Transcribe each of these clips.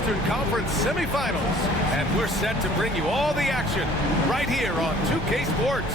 Western Conference semifinals. And we're set to bring you all the action right here on 2K Sports.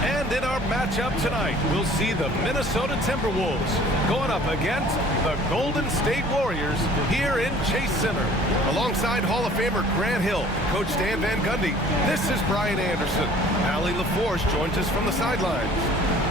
And in our matchup tonight, we'll see the Minnesota Timberwolves going up against the Golden State Warriors here in Chase Center. Alongside Hall of Famer Grant Hill, Coach Dan Van Gundy, this is Brian Anderson. Allie LaForce joins us from the sidelines.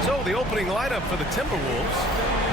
So the opening lineup for the Timberwolves,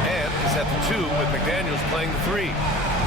and is at the 2 with McDaniels playing the 3.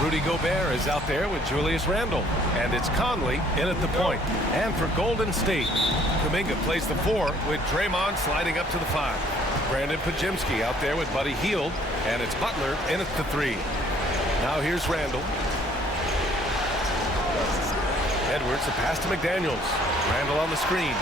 Rudy Gobert is out there with Julius Randle, and it's Conley in at the point. And for Golden State, Kuminga plays the 4 with Draymond sliding up to the 5. Brandon Pajemski out there with Buddy Hield, and it's Butler in at the 3. Now here's Randle. Edwards, a pass to McDaniels. Randle on the screen.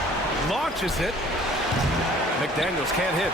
Launches it. McDaniels can't hit.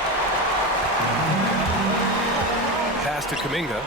Pass to Kuminga.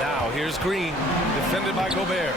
Now here's Green, defended by Gobert.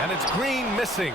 And it's Green missing.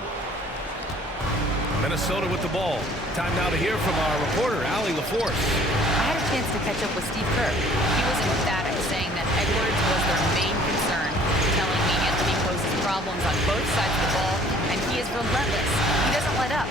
Minnesota with the ball. Time now to hear from our reporter, Allie LaForce. I had a chance to catch up with Steve Kerr. He was emphatic, saying that Edwards was their main concern, telling me Anthony poses problems on both sides of the ball, and he is relentless. He doesn't let up.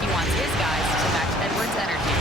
He wants his guys to match Edwards' energy.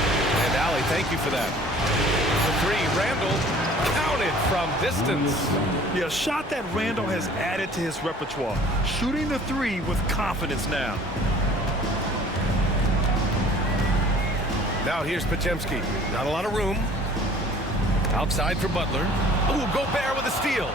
And Allie, thank you for that. The 3, Randle, counted from distance. Yeah, a shot that Randle has added to his repertoire. Shooting the 3 with confidence now. Now here's Pajemski. Not a lot of room. Outside for Butler. Ooh, Gobert with a steal.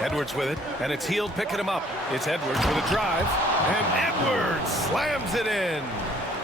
Edwards with it, and it's Hield picking him up. It's Edwards with a drive, and Edwards slams it in.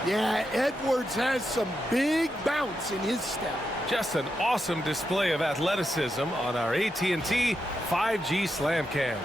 Yeah, Edwards has some big bounce in his step. Just an awesome display of athleticism on our AT&T 5G Slam Cam.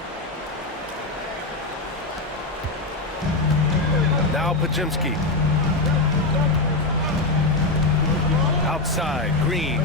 Now Pajemski. Outside, Green.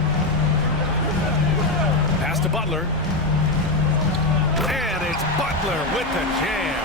Pass to Butler. And it's Butler with the jam.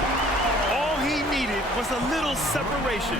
All he needed was a little separation.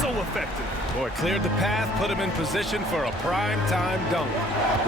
So effective. Boy, cleared the path, put him in position for a prime-time dunk.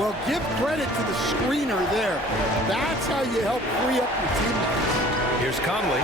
Well, give credit to the screener there. That's how you help free up your teammates. Here's Conley.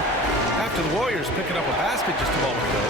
After the Warriors picking up a basket just a moment ago.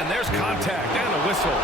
And there's contact and a whistle.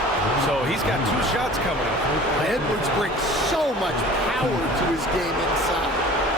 So he's got 2 shots coming up. Edwards brings so much power to his game inside.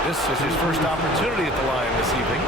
This is his first opportunity at the line this evening.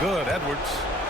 Good, Edwards.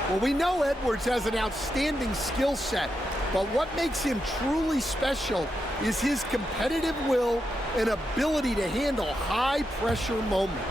Well, we know Edwards has an outstanding skill set, but what makes him truly special is his competitive will and ability to handle high-pressure moments.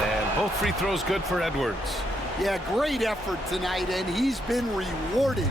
And both free throws good for Edwards. Yeah, great effort tonight, and he's been rewarded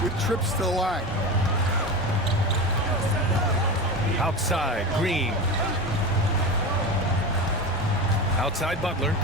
with trips to the line. Outside, Green. Outside, Butler.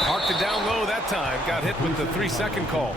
Parked it down low that time. Got hit with the 3-second call.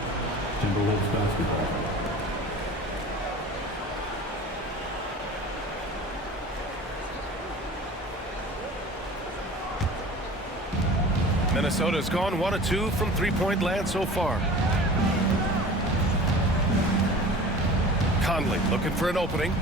Timberwolves basketball. Minnesota's gone 1 of 2 from three-point land so far. Conley looking for an opening.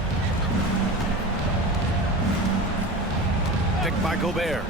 Picked by Gobert.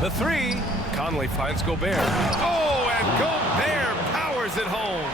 The 3. Conley finds Gobert. Oh, and Gobert powers it home.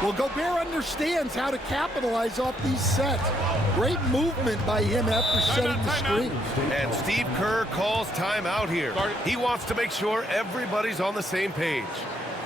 Well, Gobert understands how to capitalize off these sets. Great movement by him after setting the screen. And Steve Kerr calls timeout here. He wants to make sure everybody's on the same page.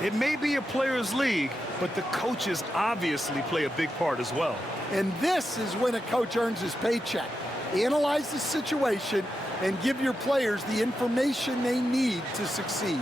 It may be a players' league, but the coaches obviously play a big part as well. And this is when a coach earns his paycheck. Analyze the situation and give your players the information they need to succeed.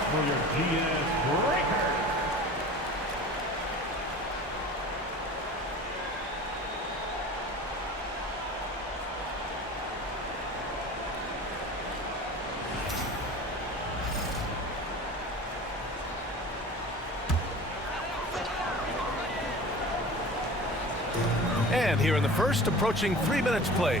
And here in the first, approaching 3 minutes play.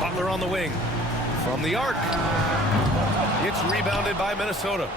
Butler on the wing. From the arc. It's rebounded by Minnesota.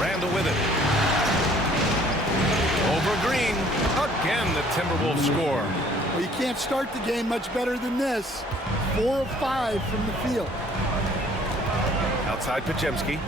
Randall with it. Over Green. Again, the Timberwolves score. Well, you can't start the game much better than this. 4 of 5 from the field. Outside Podziemski.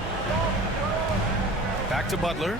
Back to Butler.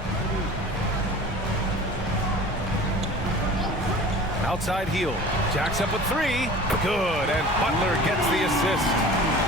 Outside Heel. Jacks up with 3. Good, and Butler gets the assist.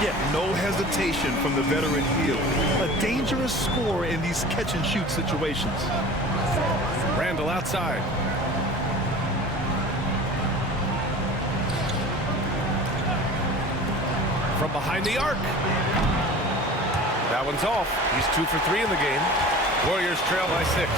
Yet no hesitation from the veteran Hill. A dangerous scorer in these catch-and-shoot situations. Randall outside. From behind the arc. That one's off. He's 2 for 3 in the game. Warriors trail by 6.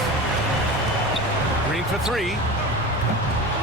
Green for 3.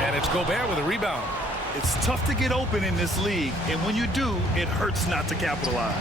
And it's Gobert with a rebound. It's tough to get open in this league, and when you do, it hurts not to capitalize.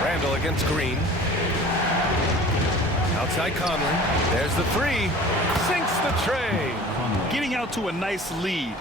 Randall against Green. Outside Conley. There's the 3. Sinks the tray. Getting out to a nice lead.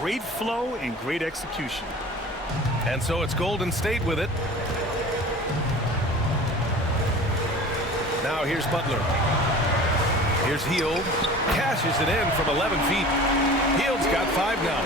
Great flow and great execution. And so it's Golden State with it. Now here's Butler. Here's Hield. Cashes it in from 11 feet. Hield's got 5 now.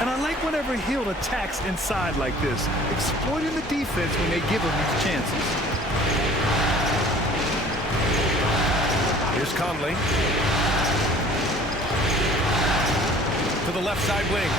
And I like whenever Hield attacks inside like this, exploiting the defense when they give him these chances. Here's Conley. To the left side wing.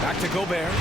Back to Gobert.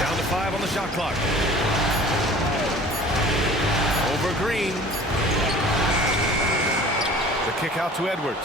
Down to 5 on the shot clock. Over Green. The kick out to Edwards.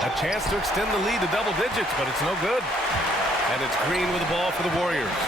A chance to extend the lead to double digits, but it's no good. And it's Green with the ball for the Warriors.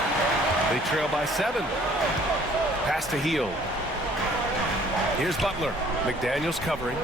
They trail by 7. Pass to Hield. Here's Butler. McDaniels covering.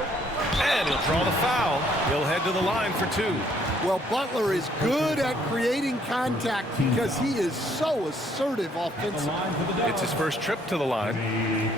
And he'll draw the foul. He'll head to the line for 2. Well, Butler is good at creating contact because he is so assertive offensively. It's his first trip to the line.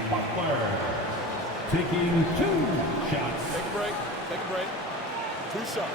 Butler taking 2 shots. Take a break. Take a break. 2 shots.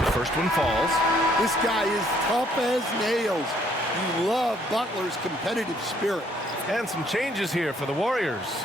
The first one falls. This guy is tough as nails. You love Butler's competitive spirit. And some changes here for the Warriors.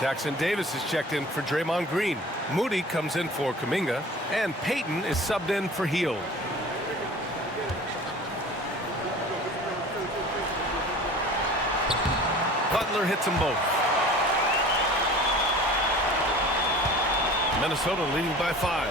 Jackson Davis is checked in for Draymond Green. Moody comes in for Kuminga. And Payton is subbed in for Hield. Butler hits them both. Minnesota leading by 5.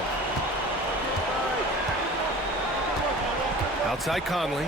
Outside Conley.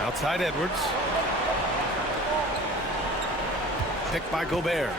Outside Edwards. Picked by Gobert.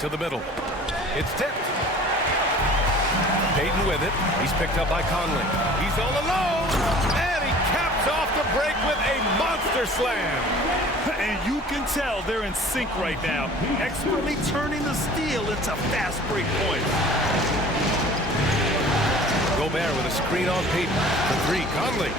To the middle. It's tipped. Payton with it. He's picked up by Conley. He's all alone. And he caps off the break with a monster slam. And you can tell they're in sync right now, expertly turning the steal into fast break points. Gobert with a screen on Payton. For 3, Conley.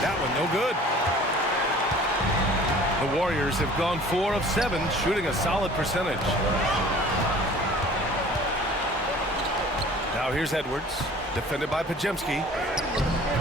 That one no good. The Warriors have gone 4 of 7, shooting a solid percentage. Now here's Edwards, defended by Podziemski.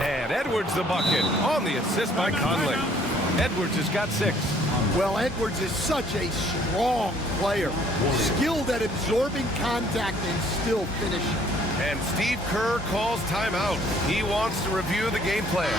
And Edwards the bucket on the assist by Conley. Edwards has got 6. Well, Edwards is such a strong player. Skilled at absorbing contact and still finishing. And Steve Kerr calls timeout. He wants to review the game plan.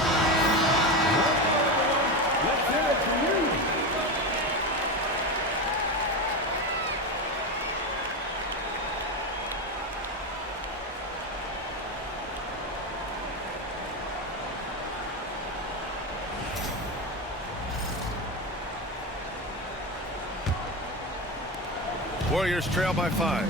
Warriors trail by 5.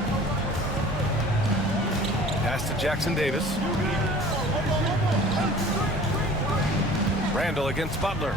Pass to Jackson Davis. Randall against Butler.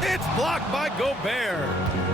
It's blocked by Gobert.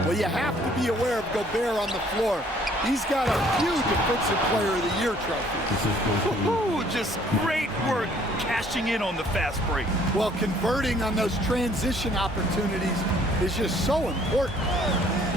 Well, you have to be aware of Gobert on the floor. He's got a few Defensive Player of the Year trophies. Ooh, just great work cashing in on the fast break. Well, converting on those transition opportunities is just so important.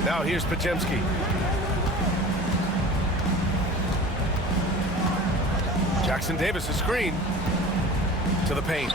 Now here's Podziemski. Jackson Davis, a screen to the paint.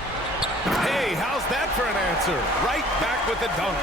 Hey, how's that for an answer? Right back with the dunk.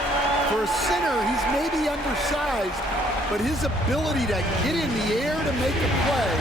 For a center, he's maybe undersized, but his ability to get in the air to make a play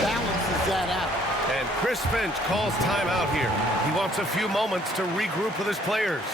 balances that out. And Chris Finch calls timeout here. He wants a few moments to regroup with his players.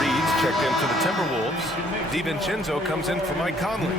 Reed's checked in for the Timberwolves. DiVincenzo comes in for Mike Conley.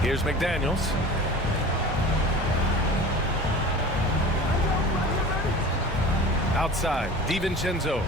Here's McDaniels. Outside, DiVincenzo.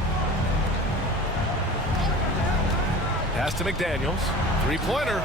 Pass to McDaniels. Three-pointer.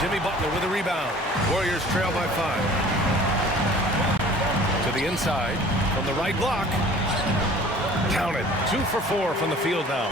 Jimmy Butler with a rebound. Warriors trail by 5. To the inside, from the right block. Counted. 2 for 4 from the field now.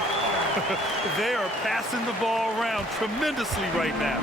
They are passing the ball around tremendously right now.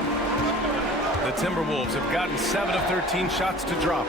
The Timberwolves have gotten 7 of 13 shots to drop.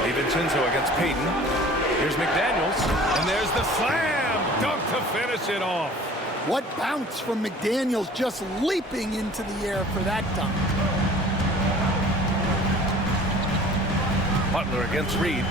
DiVincenzo against Payton. Here's McDaniels, and there's the slam dunk to finish it off. What bounce from McDaniels, just leaping into the air for that dunk. Butler against Reed.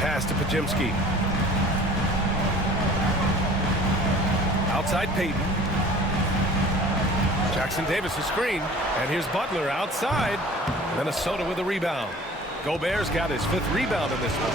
Pass to Podziemski. Outside Payton. Jackson Davis a screen. And here's Butler outside. Minnesota with a rebound. Gobert's got his 5th rebound in this one.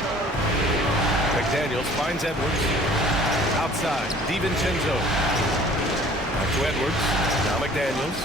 McDaniels finds Edwards. Outside. DiVincenzo. Back to Edwards. Now McDaniels.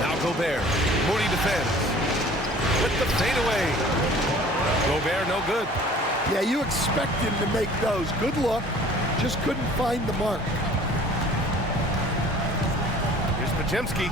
Now Gobert. Moody defends. With the fadeaway. Gobert no good. Yeah, you expect him to make those. Good look. Just couldn't find the mark. Here's Podziemski.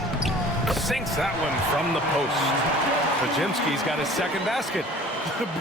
Sinks that one from the post. Podziemski's got his 2nd basket.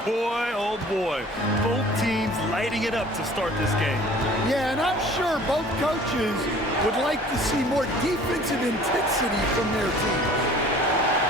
Boy, oh boy. Both teams lighting it up to start this game. Yeah, and I'm sure both coaches would like to see more defensive intensity from their team.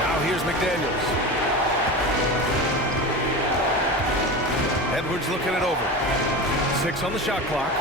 Now here's McDaniels. Edwards looking it over. 6 on the shot clock.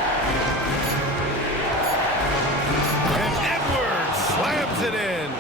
And Edwards slams it in.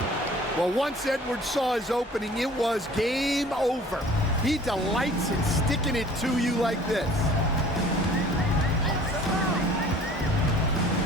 Well, once Edwards saw his opening, it was game over. He delights in sticking it to you like this.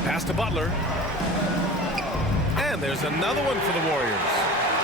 Pass to Butler. And there's another one for the Warriors.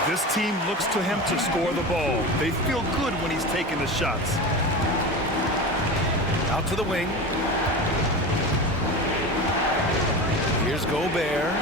This team looks to him to score the ball. They feel good when he's taking the shots. Out to the wing. Here's Gobert.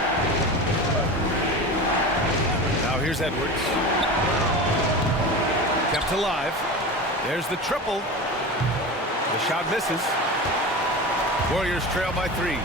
Now here's Edwards. Kept alive. There's the triple. The shot misses. Warriors trail by 3.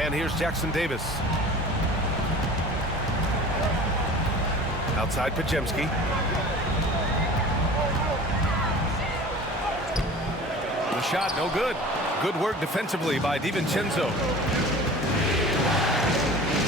And here's Jackson Davis. Outside Podziemski. The shot no good. Good work defensively by DiVincenzo.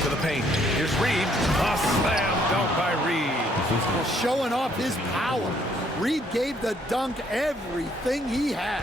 To the paint. Here's Reed. A slam dunk by Reed. Well, showing off his power. Reed gave the dunk everything he had.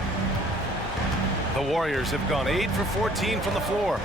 The Warriors have gone 8 for 14 from the floor.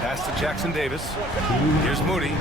Pass to Jackson Davis. Here's Moody.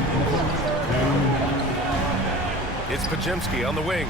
It's Podziemski on the wing.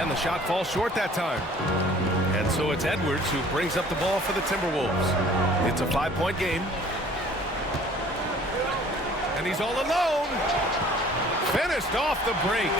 And the shot falls short that time. And so it's Edwards who brings up the ball for the Timberwolves. It's a 5-point game. And he's all alone. finished off the break.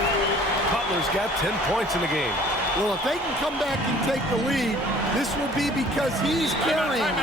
Butler's got 10 points in the game. Well, if they can come back and take the lead, this will be because he's carrying.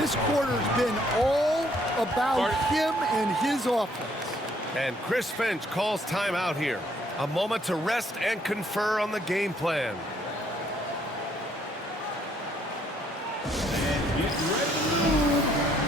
This quarter's been all about him and his offense. And Chris Finch calls timeout here. A moment to rest and confer on the game plan.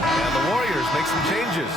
And the Warriors make some changes.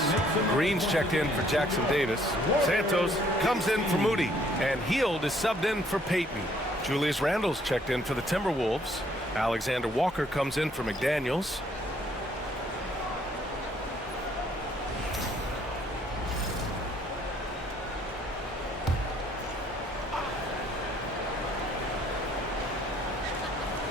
Green's checked in for Jackson Davis. Santos comes in for Moody. And Hield is subbed in for Payton. Julius Randle's checked in for the Timberwolves. Alexander Walker comes in for McDaniels.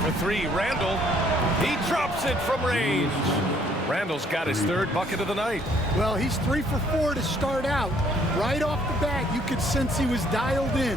For three, Randle. He drops it from range. Randle's got his third bucket of the night. Well, he's 3 for 4 to start out. Right off the bat, you could sense he was dialed in.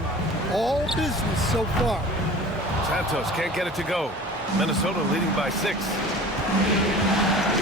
All business so far. Santos can't get it to go. Minnesota leading by 6.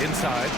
Inside.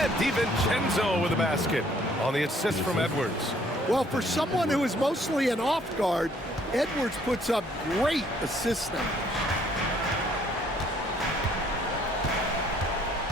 And DiVincenzo with a basket on the assist from Edwards. Well, for someone who is mostly an off guard, Edwards puts up great assist numbers.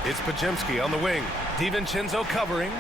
It's Podziemski on the wing. DiVincenzo covering.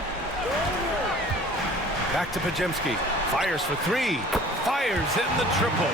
Back to Podziemski. Fires for 3. Fires hitting the triple.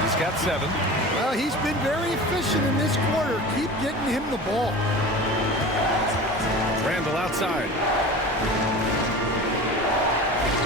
He's got 7. Well, he's been very efficient in this quarter. Keep getting him the ball. Randle outside.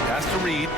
Pass to Reed.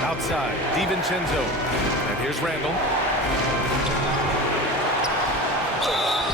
Outside, DiVincenzo. And here's Randle.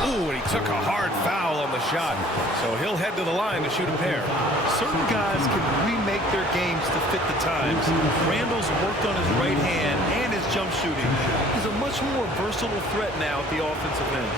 Ooh, and he took a hard foul on the shot. So he'll head to the line to shoot a pair. Certain guys can remake their games to fit the times. Randle's worked on his right hand and his jump shooting. He's a much more versatile threat now at the offensive end.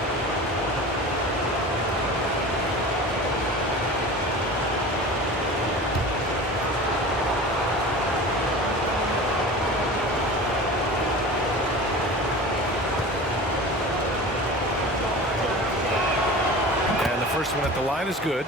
First one at the line is good.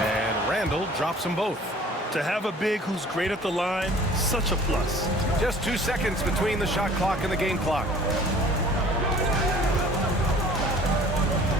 And Randle drops them both. To have a big who's great at the line, such a plus. Just 2 seconds between the shot clock and the game clock.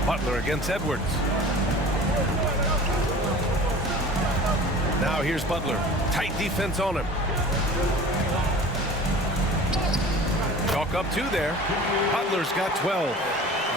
Butler against Edwards. Now here's Butler. Tight defense on him. Chalk up 2 there. Butler's got 12.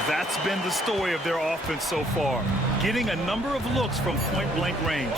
That's been the story of their offense so far. Getting a number of looks from point-blank range.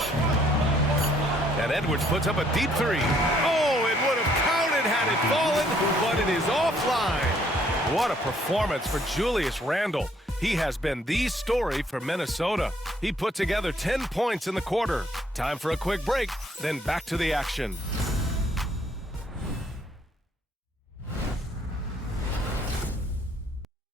And Edwards puts up a deep 3. Oh, it would have counted had it fallen, but it is offline. What a performance for Julius Randle. He has been the story for Minnesota. He put together 10 points in the quarter. Time for a quick break, then back to the action.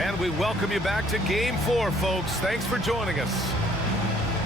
And we welcome you back to Game 4, folks. Thanks for joining us.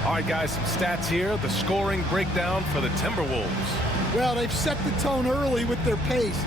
All right, guys, some stats here. The scoring breakdown for the Timberwolves. Well, they've set the tone early with their pace.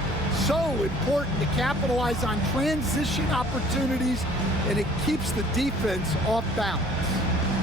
So important to capitalize on transition opportunities, and it keeps the defense off balance.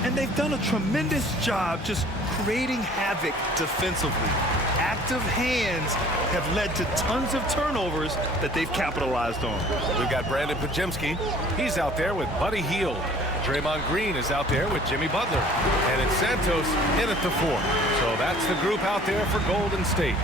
And they've done a tremendous job just creating havoc defensively. Active hands have led to tons of turnovers that they've capitalized on. We've got Brandon Podziemski. He's out there with Buddy Hield. Draymond Green is out there with Jimmy Butler. And it's Santos in at the 4. So that's the group out there for Golden State.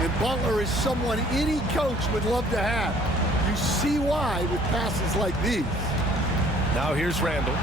And Butler is someone any coach would love to have. You see why with passes like these. Now here's Randle.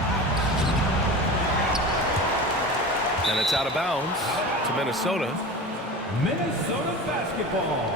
And it's out of bounds to Minnesota. Minnesota basketball.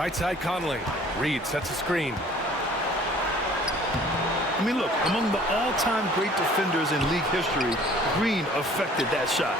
Right side Conley. Reed sets a screen. I mean, look, among the all-time great defenders in league history, Green affected that shot.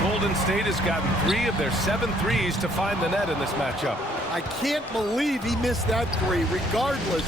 Golden State has gotten 3 of their 7 threes to find the net in this matchup. I can't believe he missed that 3. Regardless,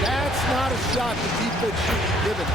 that's not a shot the defense should be given.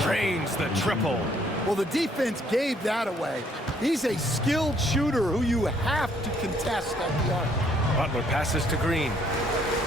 Drains the triple. Well, the defense gave that away. He's a skilled shooter who you have to contest at the arc. Butler passes to Green.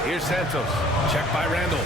Here's Santos. Check by Randall.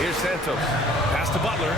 Here's Santos. Pass to Butler.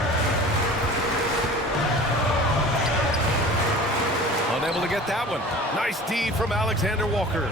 Unable to get that one. Nice D from Alexander Walker.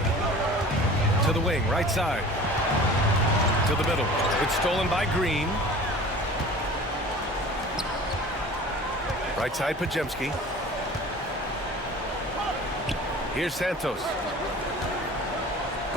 To the wing, right side. To the middle. It's stolen by Green. Right side, Podziemski. Here's Santos.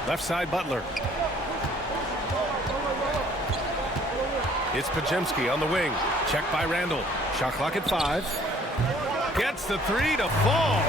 Left side, Butler. It's Podziemski on the wing. Check by Randall. Shot clock at 5. Gets the 3 to fall.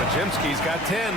Podziemski's got 10.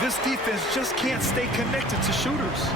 This defense just can't stay connected to shooters.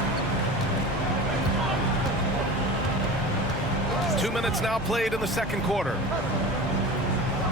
2 minutes now played in the second quarter.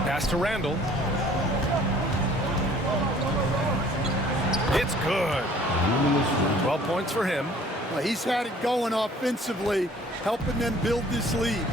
Pass to Randall. It's good. 12 points for him. Well, he's had it going offensively, helping them build this lead.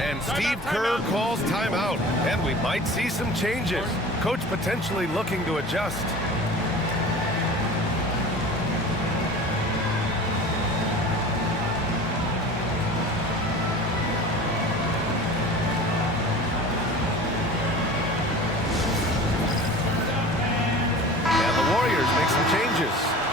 And Steve Kerr calls timeout. And we might see some changes. Coach potentially looking to adjust.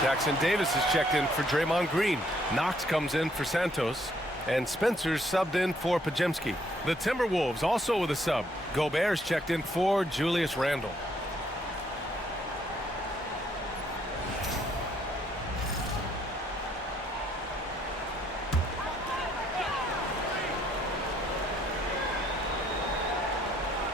Jackson Davis is checked in for Draymond Green. Knox comes in for Santos. And Spencer's subbed in for Podziemski. The Timberwolves also with a sub. Gobert's checked in for Julius Randle.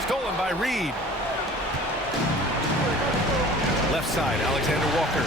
Stolen by Reed. Left side, Alexander Walker.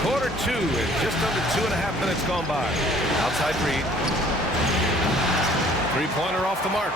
Quarter 2 and just under 2.5 minutes gone by. Outside Reed. Three-pointer off the mark.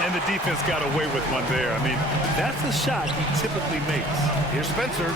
And the defense got away with one there. I mean, that's a shot he typically makes. Here's Spencer.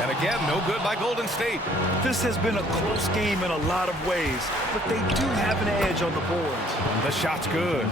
And again, no good by Golden State. This has been a close game in a lot of ways, but they do have an edge on the boards. The shot's good.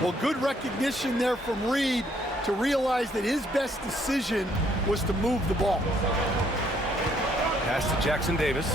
Well, good recognition there from Reed to realize that his best decision was to move the ball. Pass to Jackson Davis.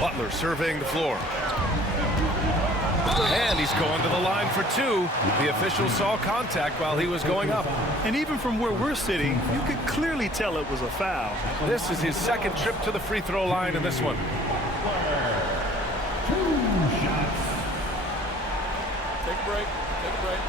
Butler surveying the floor. And he's going to the line for 2. The official saw contact while he was going up. And even from where we're sitting, you could clearly tell it was a foul. This is his second trip to the free throw line in this one. 2 shots. Take a break. Take a break.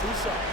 2 shots.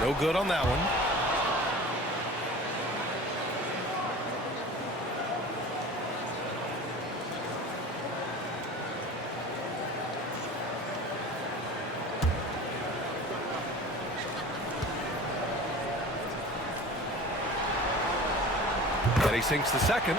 No good on that one. And he sinks the second.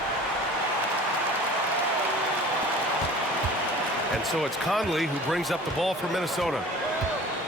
And so it's Conley who brings up the ball for Minnesota.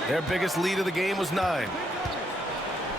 Their biggest lead of the game was 9.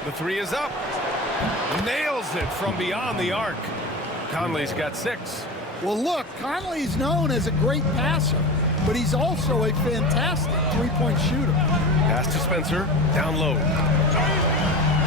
The 3 is up. Nails it from beyond the arc. Conley's got 6. Well, look, Conley's known as a great passer, but he's also a fantastic three-point shooter. Pass to Spencer, down low.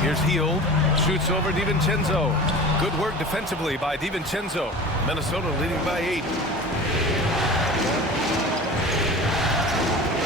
Here's Hield, shoots over DiVincenzo. Good work defensively by DiVincenzo. Minnesota leading by 8.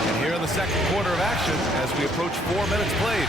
And here in the second quarter of action, as we approach 4 minutes played.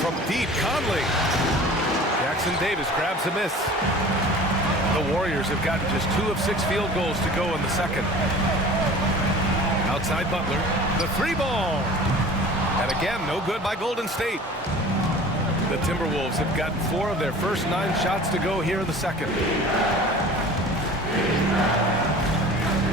From deep, Conley. Jackson Davis grabs a miss. The Warriors have gotten just 2 of 6 field goals to go in the second. Outside Butler, the 3 ball. And again, no good by Golden State. The Timberwolves have gotten 4 of their first 9 shots to go here in the second.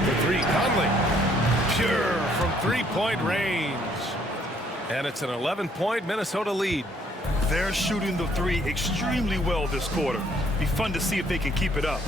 For 3, Conley. Pure from 3-point range. And it's an 11-point Minnesota lead. They're shooting the 3 extremely well this quarter. Be fun to see if they can keep it up.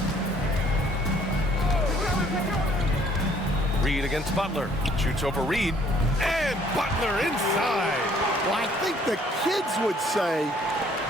Reed against Butler. Shoots over Reed. And Butler inside. Well, I think the kids would say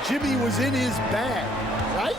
Jimmy was in his bag, right?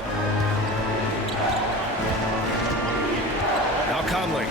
Now Conley.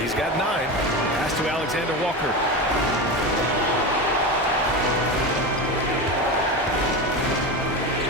He's got 9. Pass to Alexander Walker.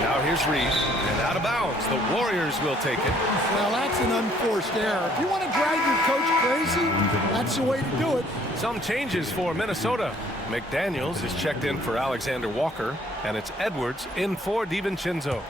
Now here's Reed. And out of bounds. The Warriors will take it. Well, that's an unforced error. If you want to drive your coach crazy, that's the way to do it. Some changes for Minnesota. McDaniels is checked in for Alexander Walker, and it's Edwards in for DiVincenzo.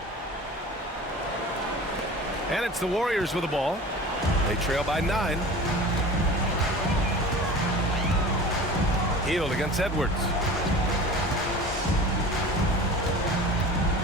And it's the Warriors with the ball. They trail by 9. Hield against Edwards.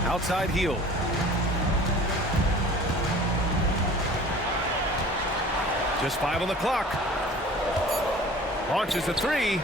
Outside Hield. Just 5 on the clock. Launches a 3.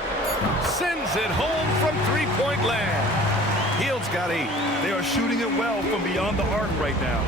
Sends it home from 3-point land. Hield's got 8. They are shooting it well from beyond the arc right now.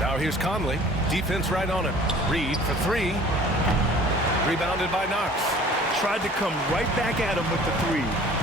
Now here's Conley. Defense right on him. Reed for 3. Rebounded by Knox. Tried to come right back at him with the 3.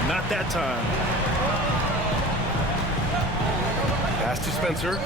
Not that time. Pass to Spencer.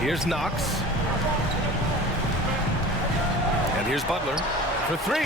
Here's Knox. And here's Butler for 3.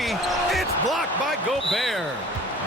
It's blocked by Gobert.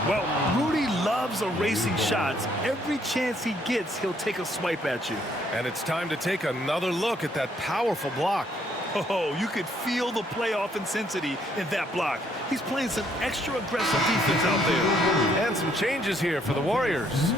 Well, Rudy loves erasing shots. Every chance he gets, he'll take a swipe at you. And it's time to take another look at that powerful block. Oh, you could feel the playoff intensity in that block. He's playing some extra aggressive defense out there. And some changes here for the Warriors.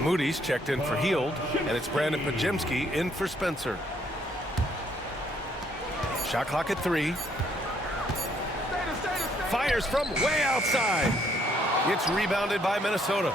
Moody's checked in for Hield, and it's Brandon Pajemski in for Spencer. Shot clock at 3. Fires from way outside. It's rebounded by Minnesota.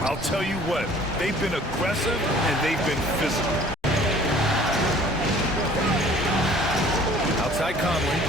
I'll tell you what, they've been aggressive and they've been physical. Outside Conley.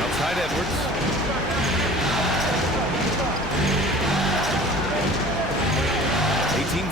Outside Edwards.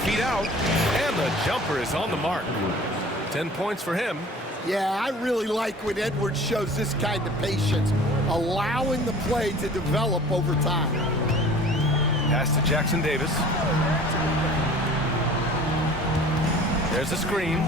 Feet out, and the jumper is on the mark. 10 points for him. Yeah, I really like when Edwards shows this kind of patience, allowing the play to develop over time. Pass to Jackson Davis. There's a screen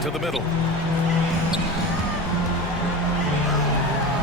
to the middle.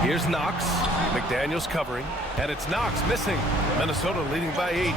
Here's Knox. McDaniels covering, and it's Knox missing. Minnesota leading by 8.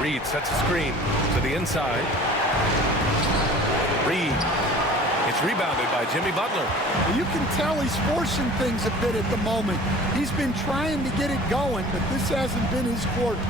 Reed sets a screen to the inside. Reed. It's rebounded by Jimmy Butler. You can tell he's forcing things a bit at the moment. He's been trying to get it going, but this hasn't been his quarter.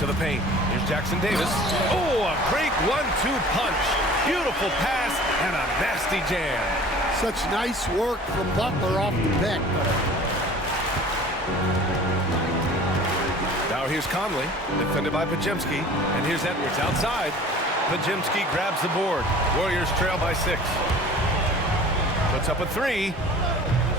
To the paint. Here's Jackson Davis. Oh, a great 1-2 punch. Beautiful pass and a nasty jam. Such nice work from Butler off the pick. Now here's Conley, defended by Pajemski, and here's Edwards outside. Pajemski grabs the board. Warriors trail by 6. Puts up a 3.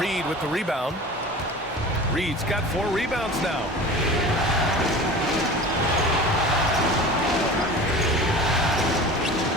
Reed with the rebound. Reed's got 4 rebounds now.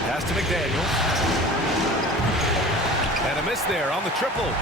Pass to McDaniels. And a miss there on the triple.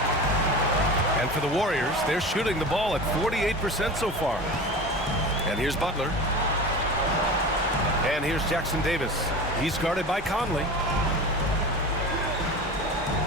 And for the Warriors, they're shooting the ball at 48% so far. And here's Butler. And here's Jackson Davis. He's guarded by Conley.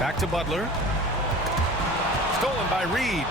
Back to Butler. Stolen by Reed.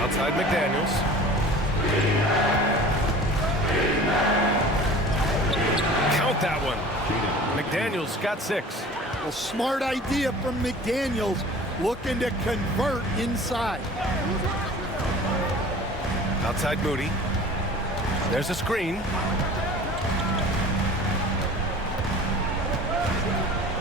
Outside McDaniels. Count that one. McDaniels got 6. A smart idea from McDaniels, looking to convert inside. Outside Moody. There's a screen.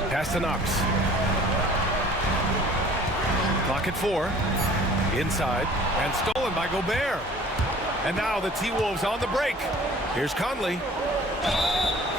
Pass to Knox. Clock at 4. Inside. And stolen by Gobert. And now the T-Wolves on the break. Here's Conley.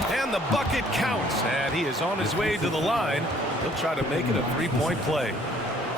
And the bucket counts. And he is on his way to the line. He'll try to make it a three-point play.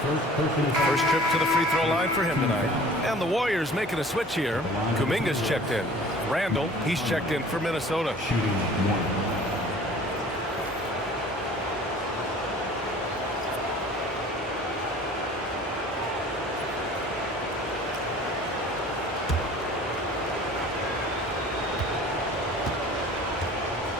First trip to the free throw line for him tonight. And the Warriors making a switch here. Kuminga's checked in. Randall, he's checked in for Minnesota.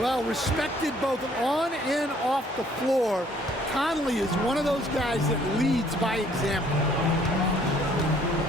Well, respected both on and off the floor, Conley is one of those guys that leads by example.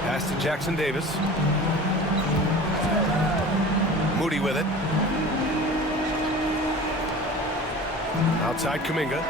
Pass to Jackson Davis. Moody with it. Outside Kuminga.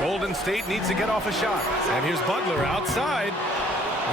Golden State needs to get off a shot. And here's Butler outside.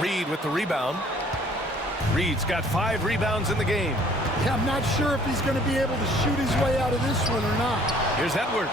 Reed with the rebound. Reed's got 5 rebounds in the game. Yeah, I'm not sure if he's going to be able to shoot his way out of this one or not. Here's Edwards.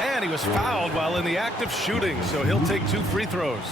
And he was fouled while in the act of shooting, so he'll take 2 free throws.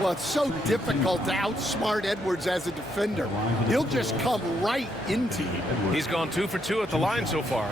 Well, it's so difficult to outsmart Edwards as a defender. He'll just come right into you. He's gone 2 for 2 at the line so far.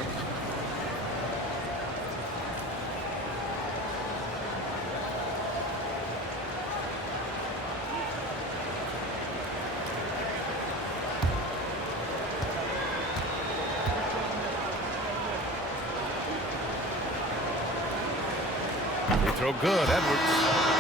Throw good, Edwards.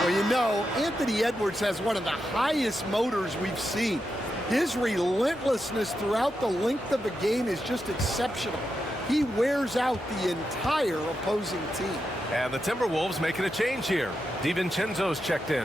Well, you know, Anthony Edwards has one of the highest motors we've seen. His relentlessness throughout the length of the game is just exceptional. He wears out the entire opposing team. And the Timberwolves making a change here. DiVincenzo's checked in.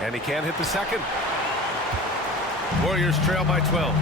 And he can't hit the second. Warriors trail by 12.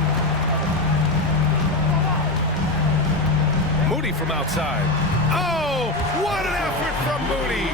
Moody from outside. Oh, what an effort from Moody.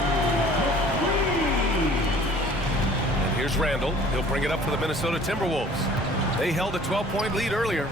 And here's Randall. He'll bring it up for the Minnesota Timberwolves. They held a 12-point lead earlier.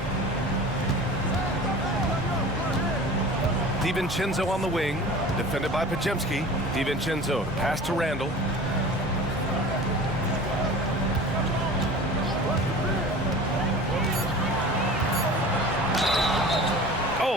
DiVincenzo on the wing, defended by Podziemski. DiVincenzo, pass to Randall.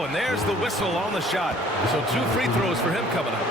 And there's the whistle on the shot. So 2 free throws for him coming up.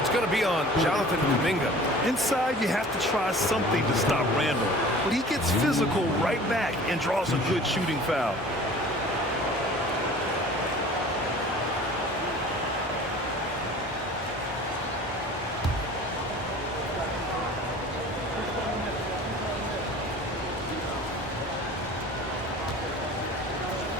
It's going to be on Jonathan Kuminga. Inside, you have to try something to stop Randall. But he gets physical right back and draws a good shooting foul.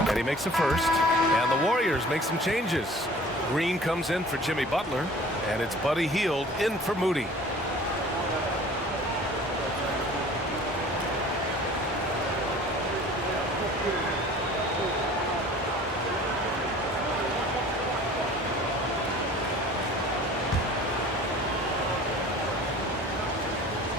And he makes a first, and the Warriors make some changes. Green comes in for Jimmy Butler, and it's Buddy Hield in for Moody.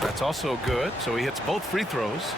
That's also good, so he hits both free throws.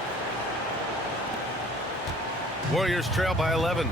Warriors trail by 11.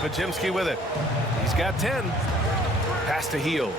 Podziemski with it. He's got 10. Pass to Hield.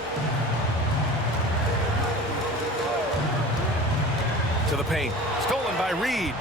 To the paint. Stolen by Reed.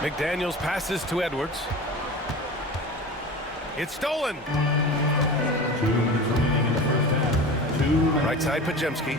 McDaniels passes to Edwards. It's stolen. Right side, Podziemski.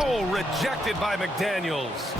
Oh, rejected by McDaniels.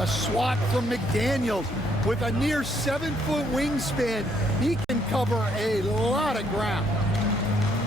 A swat from McDaniels. With a near 7-foot wingspan, he can cover a lot of ground.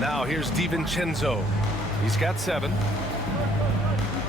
Now here's DiVincenzo. He's got 7.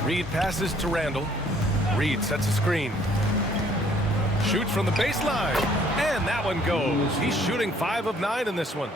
Reed passes to Randall. Reed sets a screen. Shoots from the baseline. And that one goes. He's shooting 5 of 9 in this one.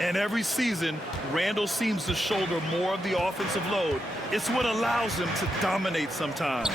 And every season, Randall seems to shoulder more of the offensive load. It's what allows him to dominate sometimes.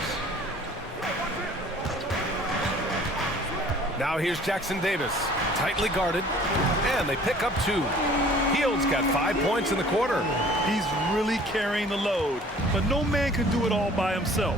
Now here's Jackson Davis, tightly guarded, and they pick up 2. Hield's got 5 points in the quarter. He's really carrying the load, but no man can do it all by himself.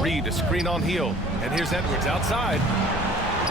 Reed, a screen on Hield, and here's Edwards outside.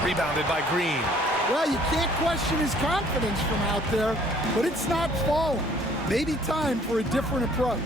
Rebounded by Green. Well, you can't question his confidence from out there, but it's not falling. Maybe time for a different approach.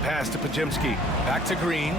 Pass to Pajimski. Back to Green.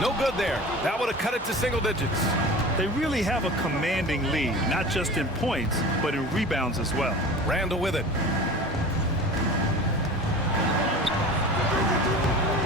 No good there. That would have cut it to single digits. They really have a commanding lead, not just in points, but in rebounds as well. Randall with it.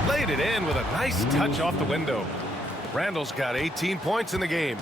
Laid it in with a nice touch off the window. Randall's got 18 points in the game.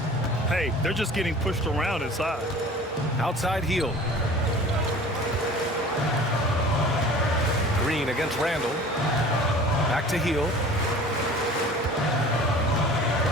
Hey, they're just getting pushed around inside. Outside Hield. Green against Randall. Back to Hield.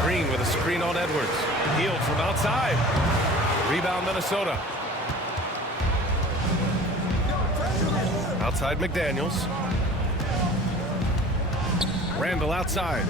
Green with a screen on Edwards. Hield from outside. Rebound Minnesota. Outside McDaniels. Randall outside.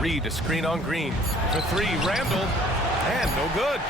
Reed, a screen on Green. For 3, Randall. And no good.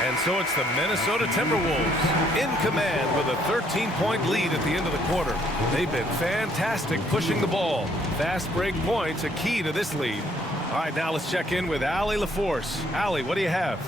And so it's the Minnesota Timberwolves in command with a 13-point lead at the end of the quarter. They've been fantastic pushing the ball. Fast break points a key to this lead. All right, now let's check in with Allie LaForce. Allie, what do you have?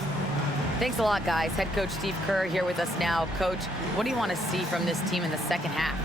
Thanks a lot, guys. Head coach Steve Kerr here with us now. Coach, what do you want to see from this team in the second half?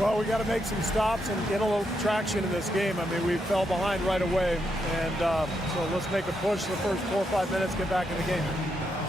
Well, we got to make some stops and get a little traction in this game. I mean, we fell behind right away, and so let's make a push the first 4 or 5 minutes, get back in the game.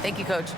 Thank you, Coach.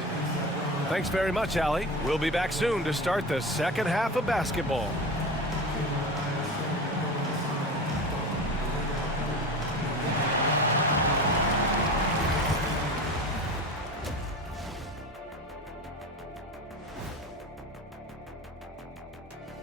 Thanks very much, Allie. We'll be back soon to start the second half of basketball.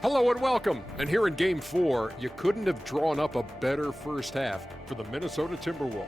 Hello and welcome. And here in Game 4, you couldn't have drawn up a better first half for the Minnesota Timberwolves.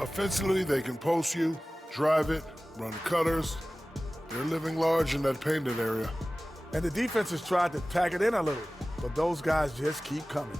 Offensively, they can post you, drive it, run cutters. They're living large in that painted area. And the defense has tried to tag it in a little, but those guys just keep coming.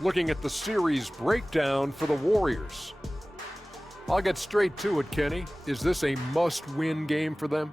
Looking at the series breakdown for the Warriors. I'll get straight to it, Kenny. Is this a must-win game for them?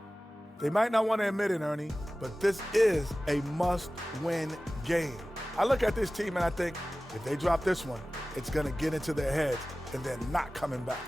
They might not want to admit it, Ernie, but this is a must-win game. I look at this team and I think if they drop this one, it's going to get into their heads and then not coming back.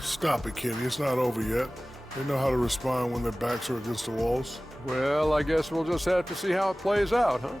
Stop it, Kenny. It's not over yet. They know how to respond when their backs are against the walls. Well, I guess we'll just have to see how it plays out, huh?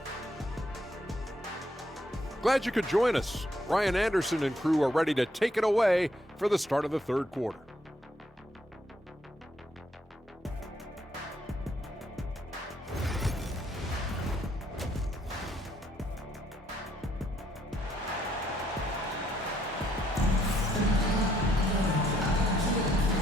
Glad you could join us. Ryan Anderson and crew are ready to take it away for the start of the third quarter.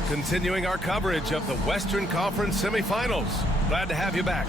Continuing our coverage of the Western Conference semifinals. Glad to have you back.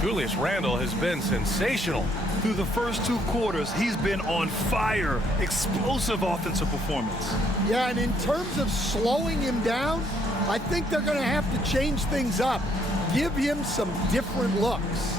Julius Randle has been sensational. Through the first 2 quarters, he's been on fire. Explosive offensive performance. Yeah, and in terms of slowing him down, I think they're going to have to change things up. Give him some different looks.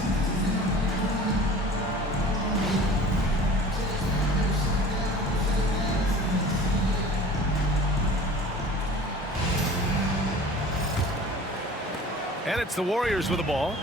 And it's the Warriors with the ball.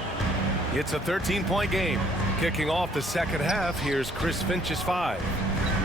It's a 13-point game. Kicking off the second half, here's Chris Finch's 5.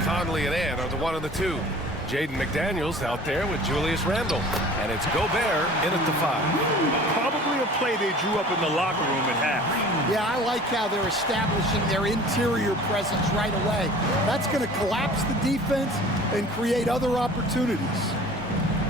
Conley and Ann are the 1 and the 2. Jaden McDaniels out there with Julius Randle. And it's Gobert in at the 5. Probably a play they drew up in the locker room at half. Yeah, I like how they're establishing their interior presence right away. That's going to collapse the defense and create other opportunities.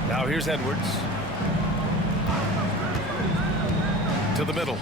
Now here's Edwards. To the middle.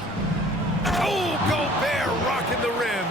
Oh, Gobert rocking the rim.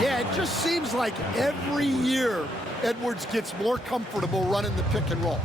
Yeah, it just seems like every year Edwards gets more comfortable running the pick and roll.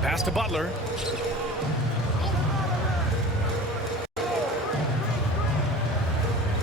Pass to Butler.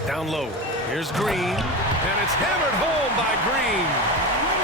Down low. Here's Green. And it's hammered home by Green.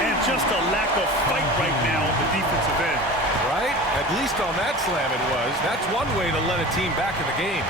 And just a lack of fight right now on the defensive end. Right? At least on that slam it was. That's one way to let a team back in the game.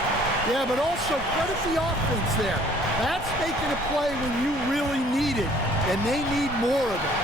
Yeah, but also credit the offense there. That's making a play when you really need it, and they need more of it.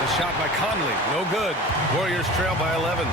The shot by Conley, no good. Warriors trail by 11.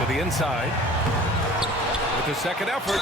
To the inside. With the second effort.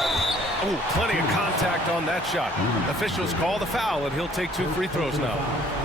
Oh, plenty of contact on that shot. Officials call the foul, and he'll take 2 free throws now.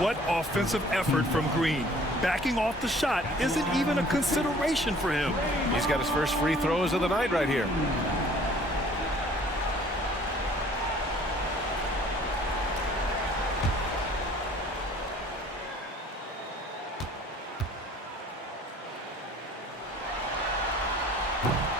What offensive effort from Green. Backing off the shot isn't even a consideration for him. He's got his first free throws of the night right here.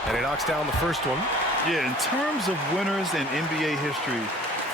And he knocks down the first one. Yeah, in terms of winners in NBA history,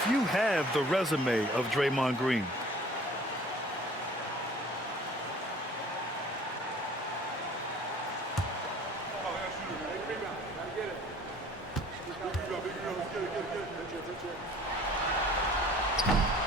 few have the resume of Draymond Green.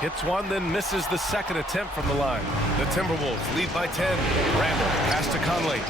Hits one, then misses the second attempt from the line. The Timberwolves lead by 10. Randall, pass to Conley.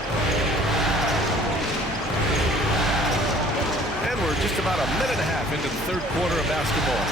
And we're just about a minute and a half into the third quarter of basketball.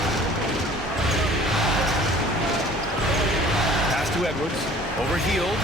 Pass to Edwards, overhealed.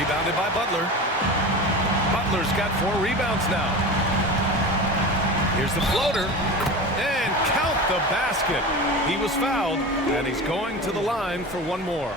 Rebounded by Butler. Butler's got 4 rebounds now. Here's the floater. And count the basket. He was fouled, and he's going to the line for one more.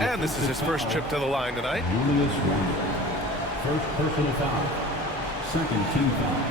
And this is his first trip to the line tonight. Julius Randle. First personal foul. Second team foul.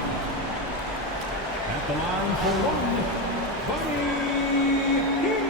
At the line for one, Buddy Hield.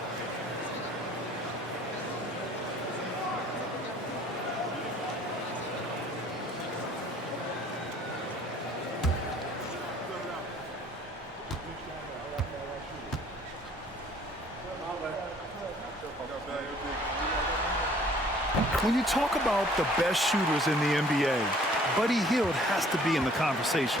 When you talk about the best shooters in the NBA, Buddy Hield has to be in the conversation.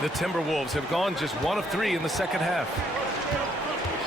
The Timberwolves have gone just 1 of 3 in the second half.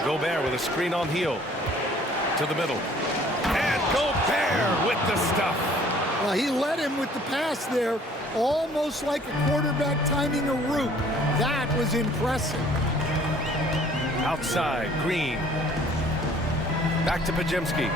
Gobert with a screen on Hield. To the middle. And Gobert with the stuff. Well, he led him with the pass there, almost like a quarterback timing a route. That was impressive. Outside, Green. Back to Pajemski.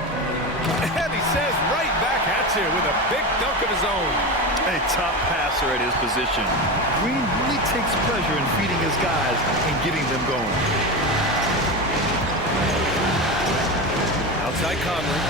And he says right back at you with a big dunk of his own. A top passer at his position. Green really takes pleasure in feeding his guys and getting them going. Outside Conley.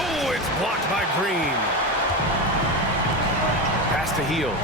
Oh, it's blocked by Green. Pass to Hield.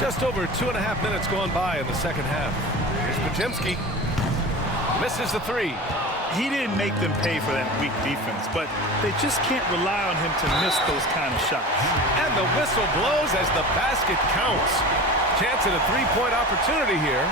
Just over 2.5 minutes gone by in the second half. Here's Pajemski. Misses the 3. He didn't make them pay for that weak defense, but they just can't rely on him to miss those kind of shots. And the whistle blows as the basket counts. Chance at a 3-point opportunity here.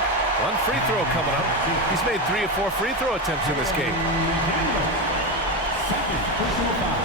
1 free throw coming up. He's made 3 or 4 free throw attempts in this game. Second personal foul.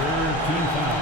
Third team foul.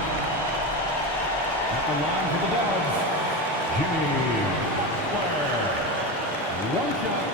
At the line for the Dubs, Jimmy Butler. 1 shot.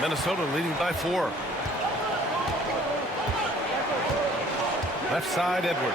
Minnesota leading by 4. Left side, Edwards.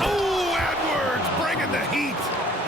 Oh, Edwards bringing the heat.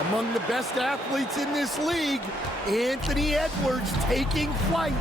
Among the best athletes in this league, Anthony Edwards taking flight.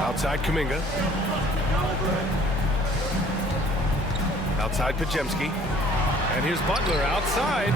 Outside Kuminga. Outside Pajemski. And here's Butler outside.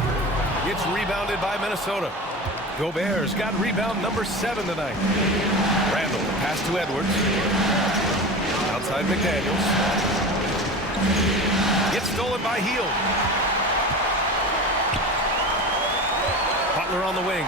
It's rebounded by Minnesota. Gobert's got rebound number 7 tonight. Randall, pass to Edwards. Outside McDaniels. Gets stolen by Hield. Butler on the wing.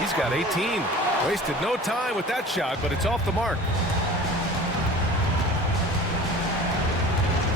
He's got 18. Wasted no time with that shot, but it's off the mark.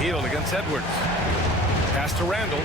Hield against Edwards. Pass to Randall.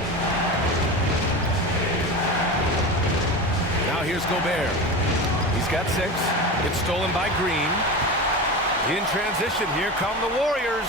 Now here's Gobert. He's got 6. It's stolen by Green. In transition, here come the Warriors.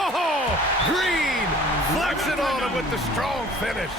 Oh, Green flexing on him with the strong finish.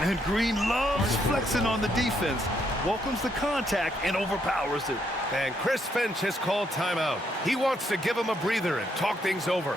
And Green loves flexing on the defense. Welcomes the contact and overpowers it. And Chris Finch has called timeout. He wants to give him a breather and talk things over.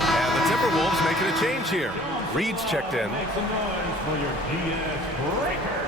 And the Timberwolves making a change here. Reed's checked in. Make some noise for your DS Breaker.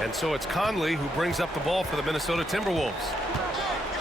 And so it's Conley who brings up the ball for the Minnesota Timberwolves.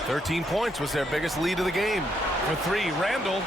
13 points was their biggest lead of the game. For 3, Randall.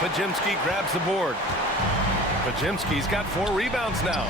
Pajemski grabs the board. Pajemski's got 4 rebounds now.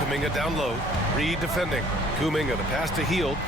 Kuminga down low. Reed defending. Kuminga, the pass to Hield.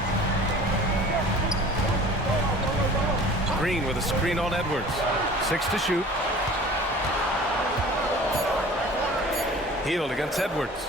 Green with a screen on Edwards. 6 to shoot. Hield against Edwards.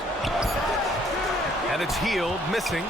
And it's Hield missing.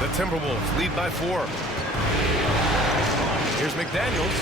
The Timberwolves lead by 4. Here's McDaniels.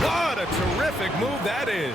What a terrific move that is.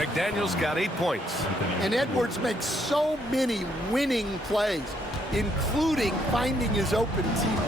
McDaniels got 8 points. And Edwards makes so many winning plays, including finding his open teammates.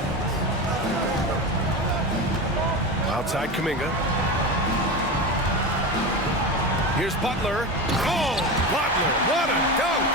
Outside Kuminga. Here's Butler. Oh, Butler, what a dunk!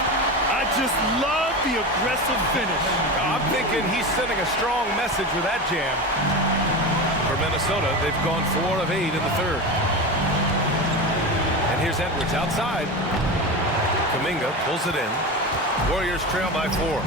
I just love the aggressive finish. I'm thinking he's sending a strong message with that jam. For Minnesota, they've gone 4 of 8 in the third. And here's Edwards outside. Kuminga pulls it in. Warriors trail by 4.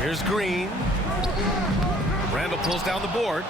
Here's Green. Randall pulls down the board.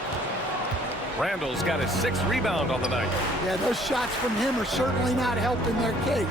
Randall's got his 6th rebound on the night. Yeah, those shots from him are certainly not helping their case.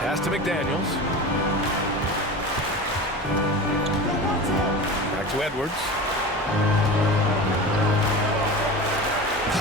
Pass to McDaniels. Back to Edwards.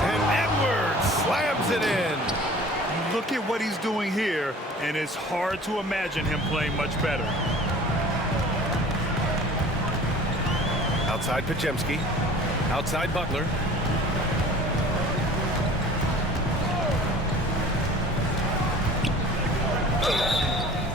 And Edwards slams it in. Look at what he's doing here, and it's hard to imagine him playing much better. Outside Pajemski. Outside Butler.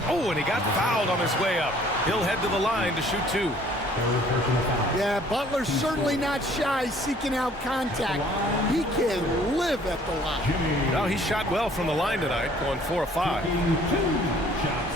Oh, and he got fouled on his way up. He'll head to the line to shoot 2. Yeah, Butler's certainly not shy seeking out contact. He can live at the line. Now he shot well from the line tonight, going 4 of 5. 2 shots.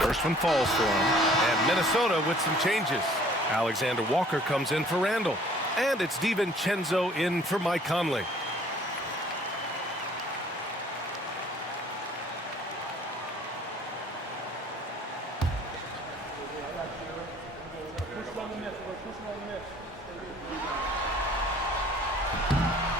First one falls for him. And Minnesota with some changes. Alexander Walker comes in for Randall. And it's DiVincenzo in for Mike Conley.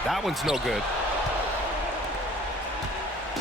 That one's no good.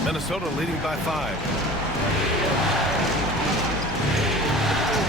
Minnesota leading by 5.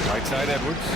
Right side Edwards.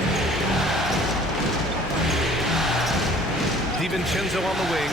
DiVincenzo on the wing.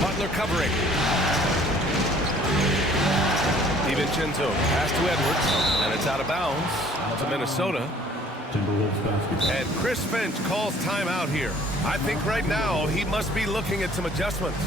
Butler covering. DiVincenzo pass to Edwards. And it's out of bounds to Minnesota. Timberwolves basketball. And Chris Finch calls timeout here. I think right now he must be looking at some adjustments.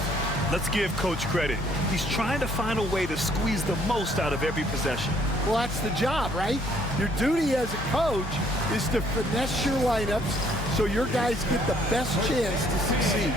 Let's give Coach credit. He's trying to find a way to squeeze the most out of every possession. Well, that's the job, right? Your duty as a coach is to finesse your lineups so your guys get the best chance to succeed.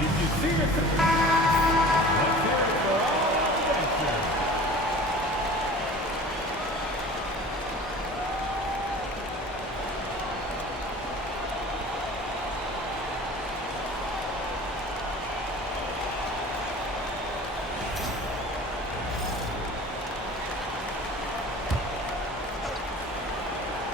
Did you see it? Let's hear it for all the gangsters. 1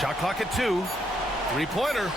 Shot clock at 2. Three-pointer.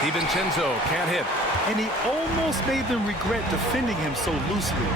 DiVincenzo can't hit. And he almost made them regret defending him so loosely.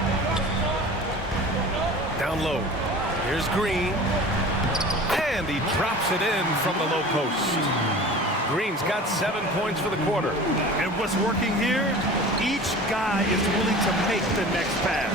Down low. Here's Green. And he drops it in from the low post. Green's got 7 points for the quarter. And what's working here? Each guy is willing to make the next pass.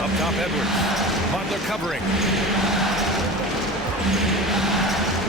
Up top, Edwards. Butler covering.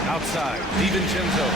Outside, DiVincenzo.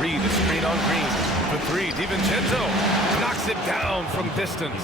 Reed, the screen on Green. For 3, DiVincenzo knocks it down from distance.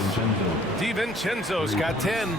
DiVincenzo's got 10.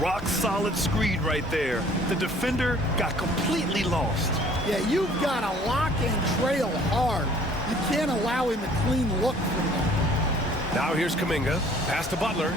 Rock solid screen right there. The defender got completely lost. Yeah, you've got to lock and trail hard. You can't allow him a clean look from there. Now here's Kuminga. Pass to Butler.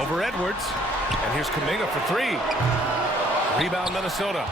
Over Edwards. And here's Kuminga for 3. Rebound Minnesota.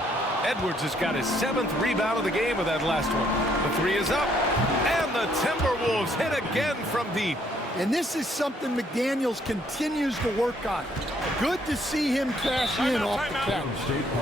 Edwards has got his 7th rebound of the game with that last one. The 3 is up. And the Timberwolves hit again from deep. And this is something McDaniels continues to work on. Good to see him cash in off the catch.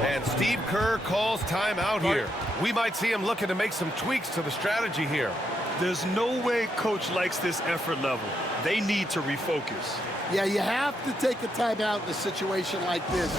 And Steve Kerr calls timeout here. We might see him looking to make some tweaks to the strategy here. There's no way coach likes this effort level. They need to refocus. Yeah, you have to take a timeout in a situation like this.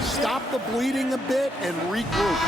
Stop the bleeding a bit and regroup.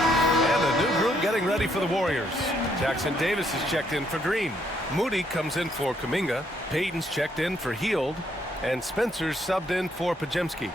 And a new group getting ready for the Warriors. Jackson Davis is checked in for Green. Moody comes in for Kuminga. Payton's checked in for Hield. And Spencer's subbed in for Pajemski.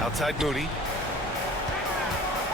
Outside Moody.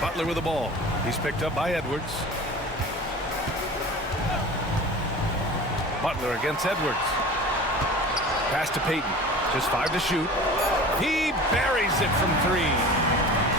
Butler with the ball. He's picked up by Edwards. Butler against Edwards. Pass to Payton. Just 5 to shoot. He buries it from 3.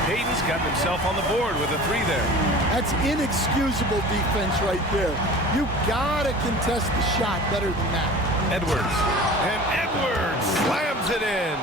Payton's got himself on the board with a 3 there. That's inexcusable defense right there. You gotta contest the shot better than that. Edwards. And Edwards slams it in.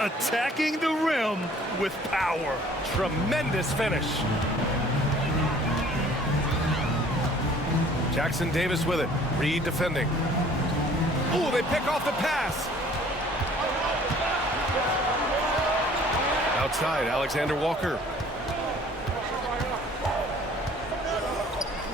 Attacking the rim with power. Tremendous finish. Jackson Davis with it. Reed defending. Ooh, they pick off the pass. Outside, Alexander Walker.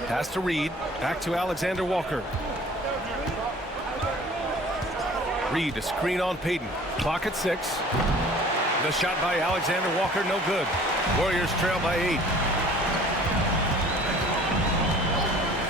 Pass to Reed. Back to Alexander Walker. Reed, a screen on Payton. Clock at 6. The shot by Alexander Walker, no good. Warriors trail by 8.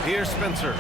Here's Spencer.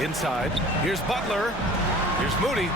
Inside. Here's Butler. Here's Moody.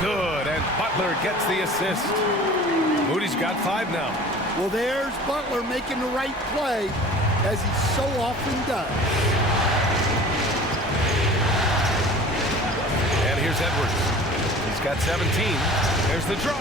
Good, and Butler gets the assist. Moody's got 5 now. Well, there's Butler making the right play, as he so often does. And here's Edwards. He's got 17. There's the drive.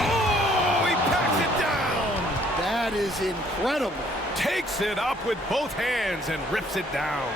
Oh, he packs it down. That is incredible. Takes it up with both hands and rips it down.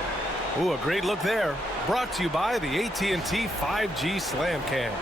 Ooh, a great look there. Brought to you by the AT&T 5G Slam Cam.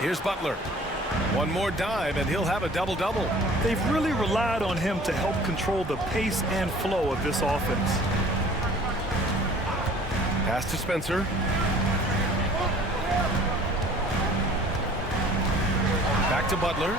Here's Butler. One more dive and he'll have a double-double. They've really relied on him to help control the pace and flow of this offense. Pass to Spencer. Back to Butler.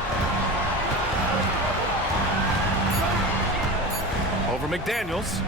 Over McDaniels.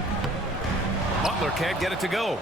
Butler can't get it to go.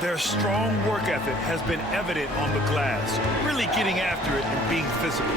Their strong work ethic has been evident on the glass, really getting after it and being physical.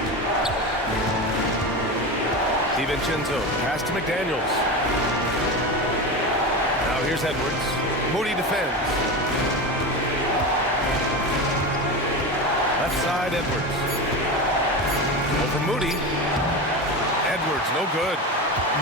DiVincenzo, pass to McDaniels. Now here's Edwards. Moody defends. Left side, Edwards. Over Moody. Edwards, no good.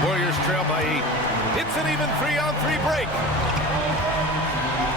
Warriors trail by 8. It's an even 3-on-3 break.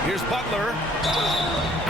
Here's Butler.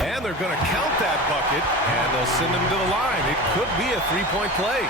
And they're going to count that bucket, and they'll send him to the line. It could be a 3-point play.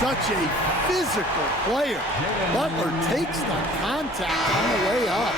Such a physical player. Butler takes the contact on the way up.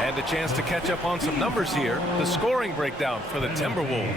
And get a chance to catch up on some numbers here. The scoring breakdown for the Timberwolves.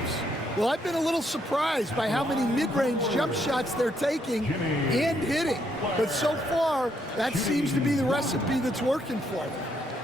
Well, I've been a little surprised by how many mid-range jump shots they're taking and hitting. But so far, that seems to be the recipe that's working for them.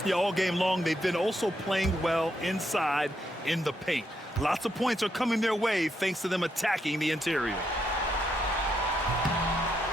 Yeah, all game long, they've been also playing well inside in the paint. Lots of points are coming their way thanks to them attacking the interior.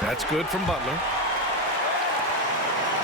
That's good from Butler.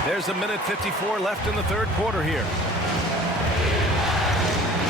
There's a minute 54 left in the third quarter here.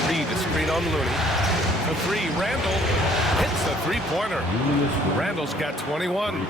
Reed, a screen on Looney. The three, Randall hits the three-pointer. Randall's got 21.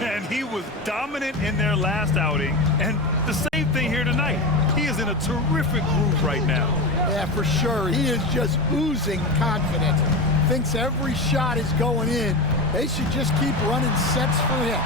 And he was dominant in their last outing. And the same thing here tonight. He is in a terrific groove right now. Yeah, for sure. He is just oozing confidence. Thinks every shot is going in. They should just keep running sets for him.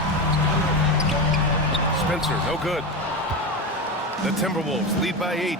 Spencer, no good. The Timberwolves lead by 8.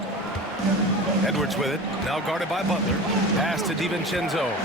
Edwards with it, now guarded by Butler. Pass to DiVincenzo.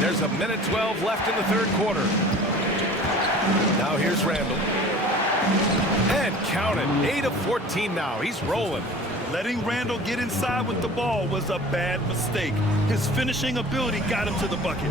There's a minute 12 left in the third quarter. Now here's Randall. And count it, 8 of 14 now. He's rolling. Letting Randall get inside with the ball was a bad mistake. His finishing ability got him to the bucket.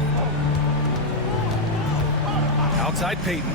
Outside Peyton.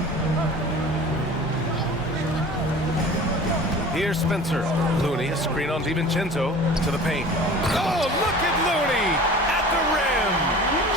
Here's Spencer. Looney, a screen on DiVincenzo to the paint. Oh, look at Looney at the rim.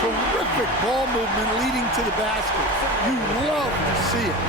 Terrific ball movement leading to the basket. You love to see it.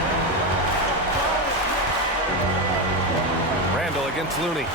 Randall against Looney.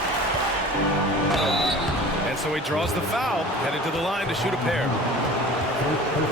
And so he draws the foul, headed to the line to shoot a pair.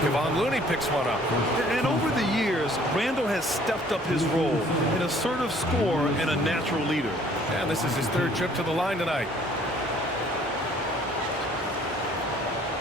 Kevon Looney picks one up. And over the years, Randall has stepped up his role, an assertive scorer and a natural leader. And this is his third trip to the line tonight.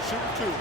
Shoot two.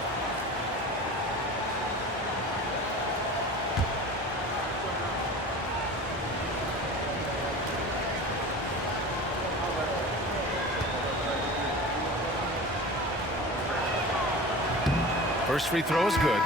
First free throw is good.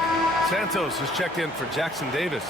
Santos is checked in for Jackson Davis.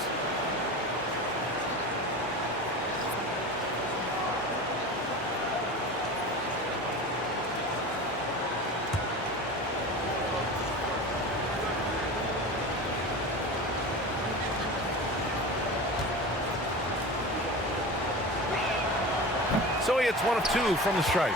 So he hits 1 of 2 from the stripe.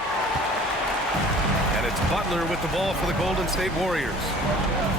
And it's Butler with the ball for the Golden State Warriors.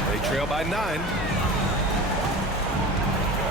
They trail by 9.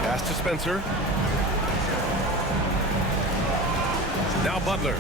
Pass to Spencer. Now Butler.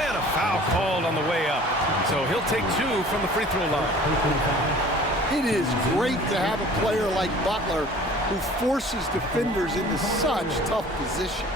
And a foul called on the way up. So he'll take 2 from the free throw line. It is great to have a player like Butler who forces defenders into such tough positions.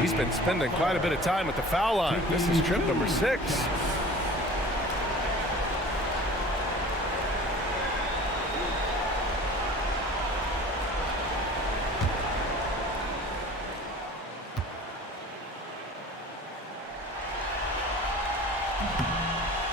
He's been spending quite a bit of time at the foul line. This is trip number 6.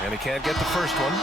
And he can't get the first one.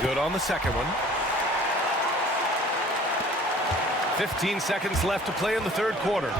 Good on the second one. 15 seconds left to play in the third quarter.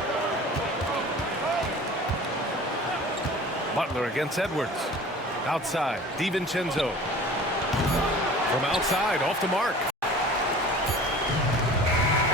Butler against Edwards. Outside, DiVincenzo. From outside, off the mark.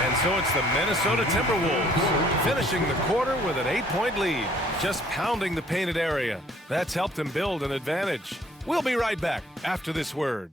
And so it's the Minnesota Timberwolves finishing the quarter with an 8-point lead. Just pounding the painted area. That's helped them build an advantage. We'll be right back after this word.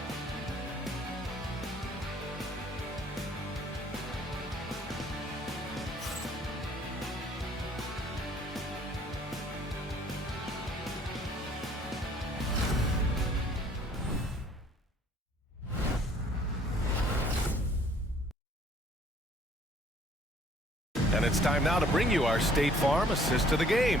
And it's time now to bring you our State Farm assist to the game.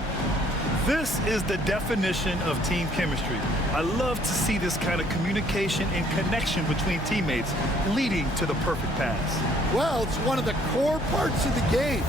This is the definition of team chemistry. I love to see this kind of communication and connection between teammates leading to the perfect pass. Well, it's one of the core parts of the game.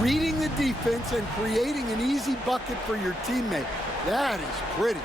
Reading the defense and creating an easy bucket for your teammate. That is pretty.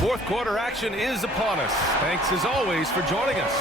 Fourth quarter action is upon us. Thanks as always for joining us.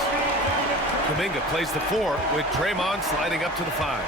Kuminga plays the 4 with Draymond sliding up to the 5.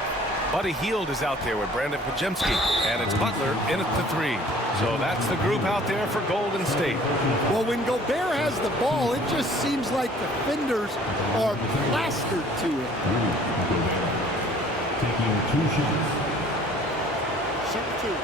Buddy Hield is out there with Brandon Pajemski, and it's Butler in at the 3. So that's the group out there for Golden State. Well, when Gobert has the ball, it just seems like defenders are plastered to it. Taking 2 shots. Shoot 2.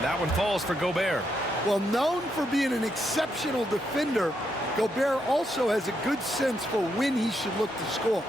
That one falls for Gobert. Well, known for being an exceptional defender, Gobert also has a good sense for when he should look to score.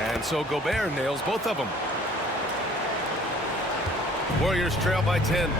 And so Gobert nails both of them. Warriors trail by 10.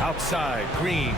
Outside, Green.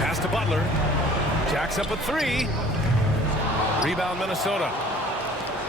Pass to Butler. Jacks up a 3. Rebound, Minnesota.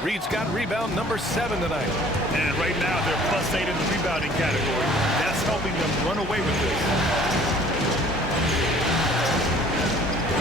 Reed's got rebound number 7 tonight. And right now, they're +8 in the rebounding category. That's helping them run away with this.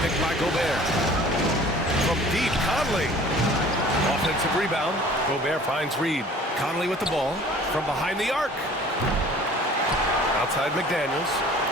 Picked by Gobert. From deep, Conley. Offensive rebound. Gobert finds Reed. Conley with the ball from behind the arc. Outside McDaniels,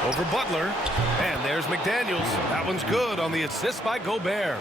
over Butler, and there's McDaniels. That one's good on the assist by Gobert.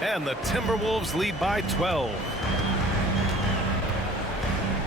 And the Timberwolves lead by 12.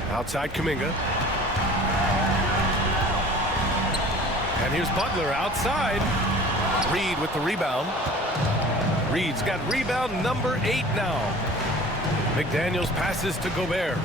Outside Kuminga. And here's Butler outside. Reed with the rebound. Reed's got rebound number 8 now. McDaniels passes to Gobert.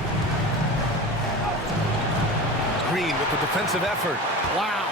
Green with the defensive effort. Wow.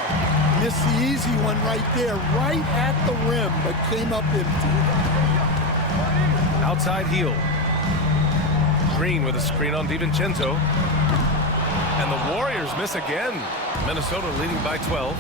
Missed the easy one right there, right at the rim, but came up empty. Outside Hield. Green with a screen on DiVincenzo. And the Warriors miss again. Minnesota leading by 12.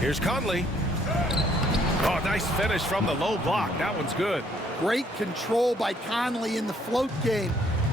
Here's Conley. Oh, nice finish from the low block. That one's good. Great control by Conley in the float game.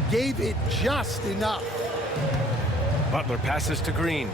Gave it just enough. Butler passes to Green.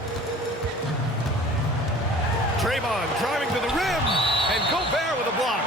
Draymond driving to the rim, and Gobert with a block.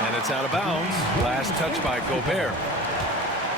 And it's out of bounds. Last touch by Gobert.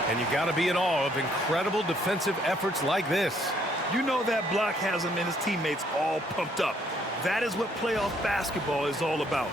And you got to be in awe of incredible defensive efforts like this. You know that block has him and his teammates all pumped up. That is what playoff basketball is all about.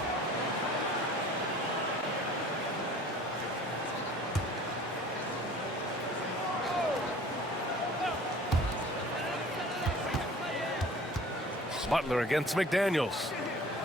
Butler against McDaniels.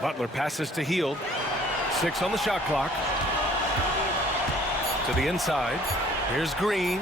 Butler passes to Hield. 6 on the shot clock. To the inside. Here's Green.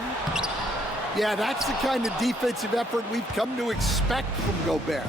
Yeah, that's the kind of defensive effort we've come to expect from Gobert.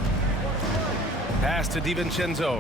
Pass to DiVincenzo.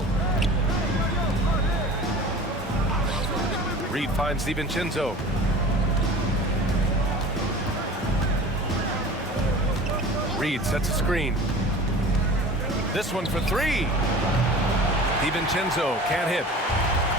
Reed finds DiVincenzo. Reed sets a screen. This one for 3. DiVincenzo can't hit.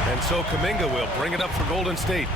And so Kuminga will bring it up for Golden State.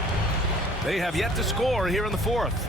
They have yet to score here in the 4th.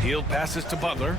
Hield passes to Butler.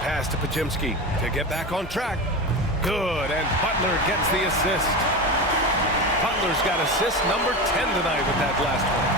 Pass to Pajemski to get back on track. Good, and Butler gets the assist. Butler's got assist number 10 tonight with that last one.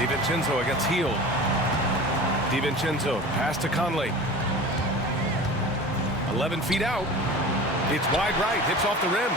DiVincenzo against Hield. DiVincenzo, pass to Conley. 11 feet out. It's wide right, hits off the rim.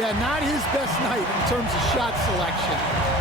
Yeah, not his best night in terms of shot selection.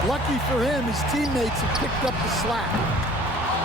Lucky for him, his teammates have picked up the slack.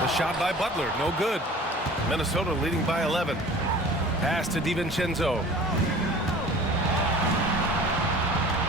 The shot by Butler, no good. Minnesota leading by 11. Pass to DiVincenzo.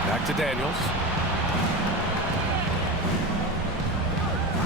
Back to Daniels.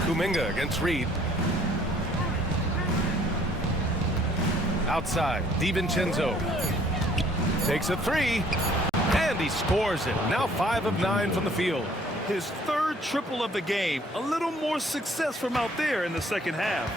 Kuminga against Reed. Outside, DiVincenzo takes a three, and he scores it. Now 5 of 9 from the field. His third triple of the game. A little more success from out there in the second half.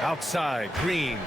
Outside, Green.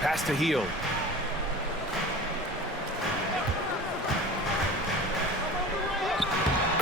Pass to Hield.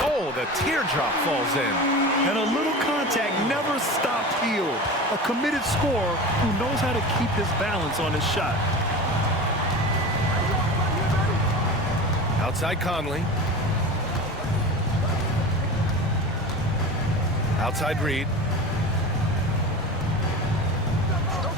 Oh, the teardrop falls in. And a little contact never stopped Hield. A committed scorer who knows how to keep his balance on his shot. Outside Conley. Outside Reed.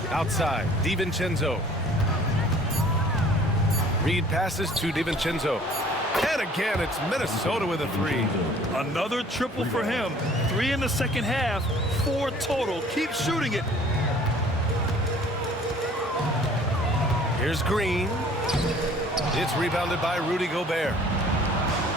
Outside, DiVincenzo. Reed passes to DiVincenzo. And again, it's Minnesota with a three. Another triple for him. 3 in the second half, 4 total. Keep shooting it. Here's Green. It's rebounded by Rudy Gobert.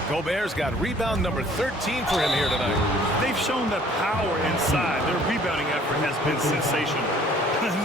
Gobert's got rebound number 13 for him here tonight. They've shown that power inside. Their rebounding effort has been sensational.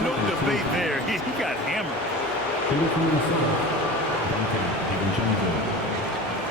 No debate there. He got hammered.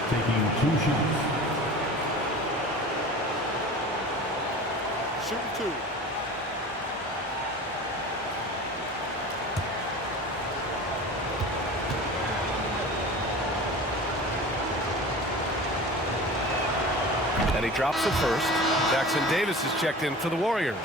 Taking 2 shots. Shooting 2. And he drops it first. Jackson Davis is checked in for the Warriors.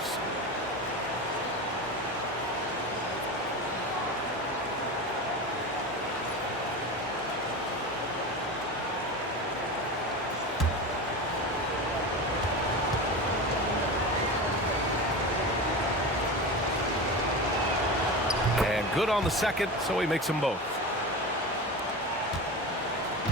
Good on the second, so he makes them both.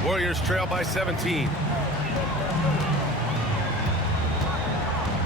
Warriors trail by 17.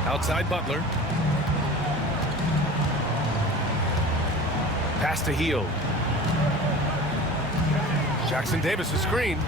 Outside Butler. Pass to Hield. Jackson Davis a screen.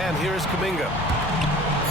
And here is Kuminga.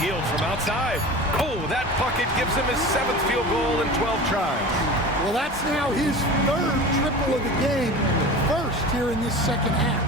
Hield from outside. Oh, that bucket gives him his 7th field goal in 12 tries. Well, that's now his 3rd triple of the game, first here in this second half.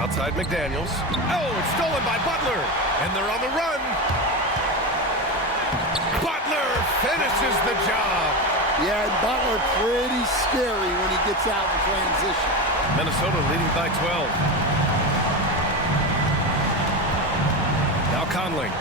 Outside McDaniels. Oh, it's stolen by Butler. And they're on the run. Butler finishes the job. Yeah, and Butler pretty scary when he gets out in transition. Minnesota leading by 12. Now Conley.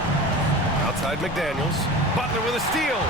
Outside McDaniels. Butler with a steal.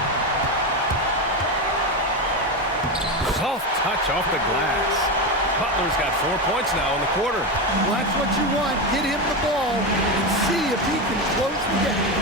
Soft touch off the glass. Butler's got 4 points now in the quarter. Well, that's what you want. Get him the ball and see if he can close the game.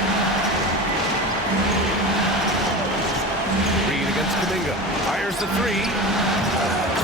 Reed against Kuminga. Fires the three.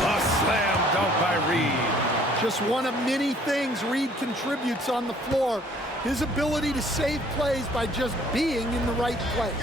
A slam dunk by Reed. Just one of many things Reed contributes on the floor. His ability to save plays by just being in the right place.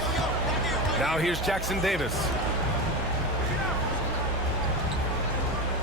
Now here's Jackson Davis.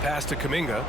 Pass to Kuminga.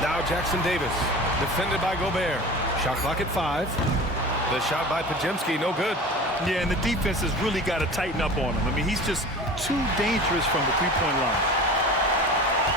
Now Jackson Davis, defended by Gobert. Shot clock at 5. The shot by Podziemski, no good. Yeah, and the defense has really got to tighten up on him. I mean, he's just too dangerous from the three-point line.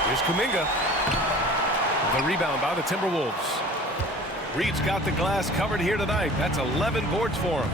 Here's Kuminga. The rebound by the Timberwolves. Reed's got the glass covered here tonight. That's 11 boards for him.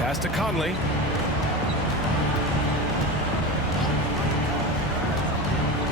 Pass to Conley.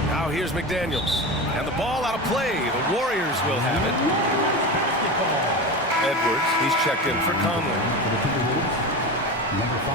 Now here's McDaniels. And the ball out of play. The Warriors will have it. Edwards, he's checked in for Conley. Number 5,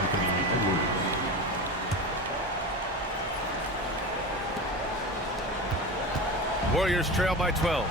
Anthony Edwards. Warriors trail by 12.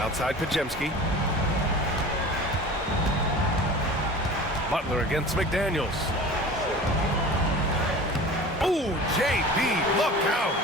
Outside Podziemski. Butler against McDaniels. Oh, JB, look out.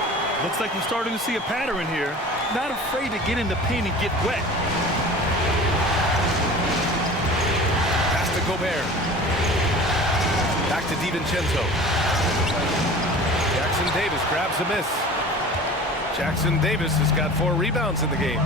Looks like we're starting to see a pattern here. Not afraid to get in the paint and get wet. Pass to Gobert. Back to DiVincenzo. Jackson Davis grabs a miss. Jackson Davis has got 4 rebounds in the game.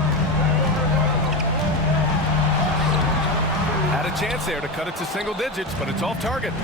Had a chance there to cut it to single digits, but it's off target.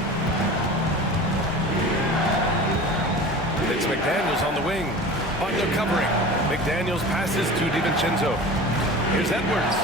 It's McDaniels on the wing. Butler covering. McDaniels passes to DiVincenzo. Here's Edwards.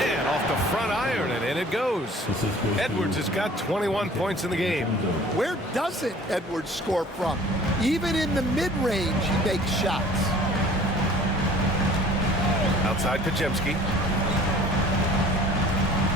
And off the front iron, and in it goes. Edwards has got 21 points in the game. Where doesn't Edwards score from? Even in the mid-range, he makes shots. Outside Podziemski.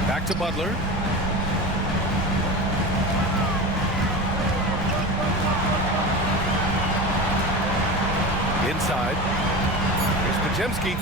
Back to Butler. Inside. Here's Podziemski.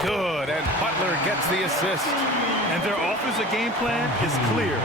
Good, and Butler gets the assist. And their offensive game plan is clear.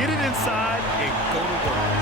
Get it inside and go to work.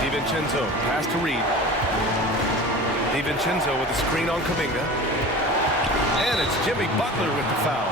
DiVincenzo, pass to Reed. DiVincenzo with a screen on Kuminga. And it's Jimmy Butler with the foul.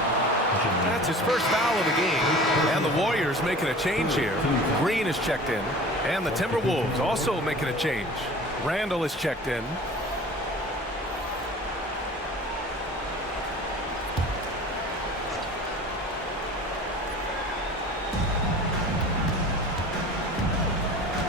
That's his first foul of the game. And the Warriors making a change here. Green is checked in. And the Timberwolves also making a change. Randall is checked in.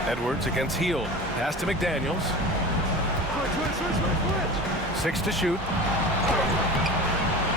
Edwards against Hield. Pass to McDaniels. 6 to shoot.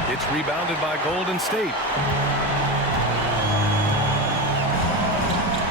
It's rebounded by Golden State.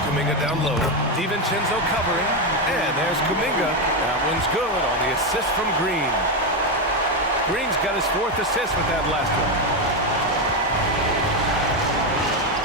Kuminga down low. DiVincenzo covering. And there's Kuminga. That one's good on the assist from Green. Green's got his 4th assist with that last one.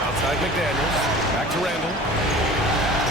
Outside McDaniels. Back to Randall.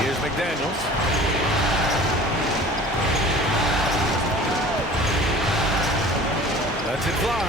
Here's McDaniels. Lets it fly.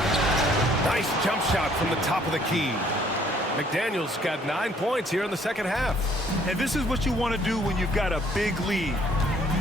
Nice jump shot from the top of the key. McDaniels got 9 points here in the second half. And this is what you want to do when you've got a big lead.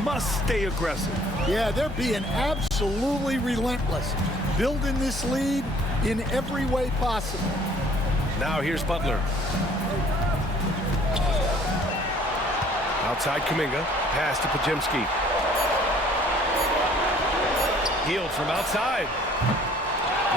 Must stay aggressive. Yeah, they're being absolutely relentless. Building this lead in every way possible. Now here's Butler. Outside Kuminga. Pass to Podziemski. Hield from outside.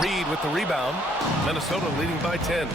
Reed with the rebound. Minnesota leading by 10.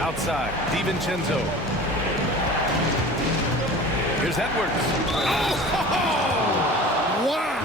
Outside, DiVincenzo. Here's Edwards. Oh! Wow!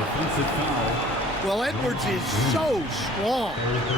Well, Edwards is so strong.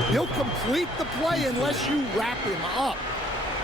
He'll complete the play unless you wrap him up.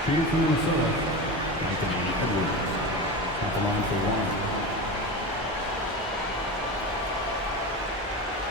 Shooting from Minnesota, Anthony Edwards. At the line for 1.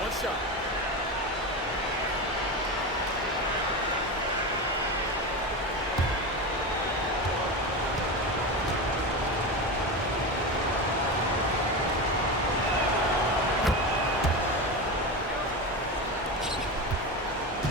One shot.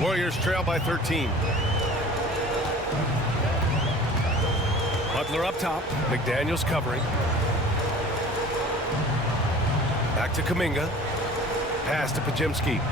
Warriors trail by 13. Butler up top. McDaniels covering. Back to Kuminga. Pass to Podziemski. 2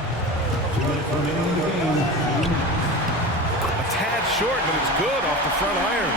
minutes remaining in the game. A tad short, but it's good off the front iron.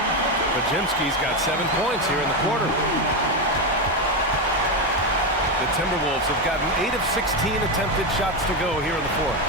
Podziemski's got 7 points here in the quarter. The Timberwolves have gotten 8 of 16 attempted shots to go here in the fourth.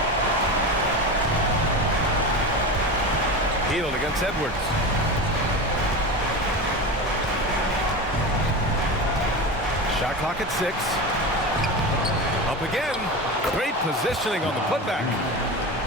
Hield against Edwards. Shot clock at 6. Up again. Great positioning on the putback.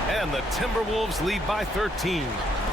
And the Timberwolves lead by 13.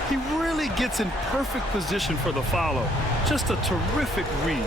He really gets in perfect position for the follow. Just a terrific read.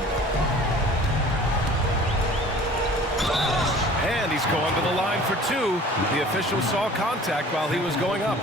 And he's going to the line for 2. The official saw contact while he was going up.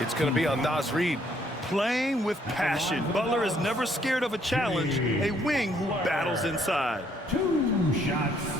It's going to be on Naz Reid. Playing with passion. Butler is never scared of a challenge. A wing who battles inside. 2 shots.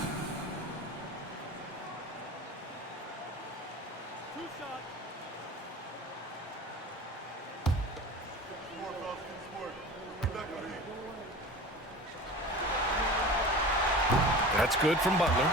That's good from Butler.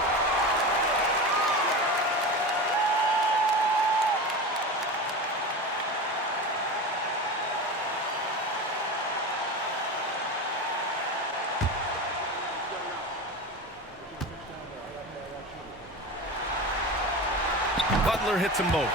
Butler hits them both.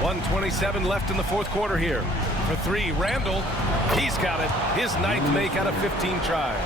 .127 left in the fourth quarter here. For three, Randall. He's got it. His ninth make out of 15 tries.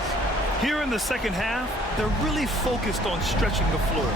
Here in the second half, they're really focused on stretching the floor.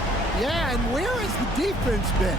Yeah, and where has the defense been?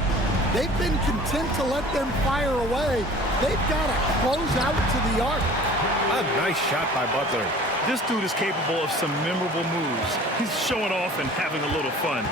They've been content to let them fire away. They've got to close out to the arc. A nice shot by Butler. This dude is capable of some memorable moves. He's showing off and having a little fun.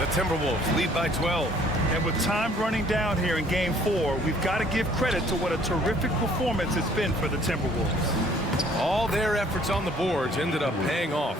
The Timberwolves lead by 12. And with time running down here in Game 4, we've got to give credit to what a terrific performance it's been for the Timberwolves. All their efforts on the boards ended up paying off.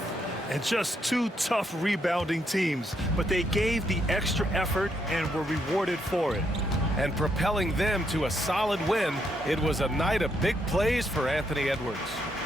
And just two tough rebounding teams, but they gave the extra effort and were rewarded for it. And propelling them to a solid win, it was a night of big plays for Anthony Edwards.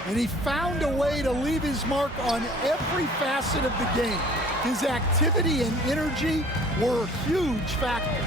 And he found a way to leave his mark on every facet of the game. His activity and energy were huge factors.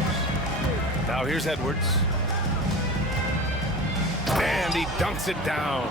Now here's Edwards. And he dunks it down.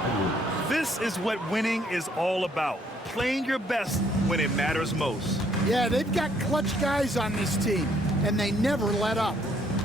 This is what winning is all about. Playing your best when it matters most. Yeah, they've got clutch guys on this team, and they never let up.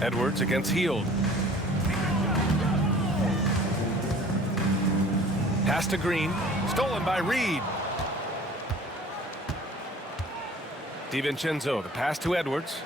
Edwards against Hield. Pass to Green. Stolen by Reed. DiVincenzo, the pass to Edwards.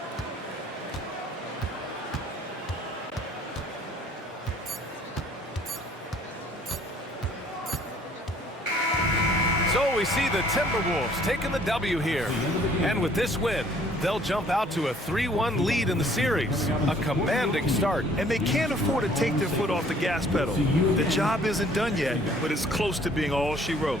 So we see the Timberwolves taking the W here. And with this win, they'll jump out to a 3-1 lead in the series. A commanding start. And they can't afford to take their foot off the gas pedal. The job isn't done yet, but it's close to being all she wrote.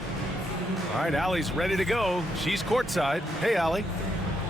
All right, Allie's ready to go. She's courtside. Hey, Allie.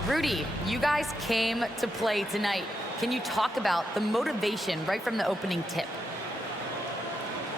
Rudy, you guys came to play tonight. Can you talk about the motivation right from the opening tip?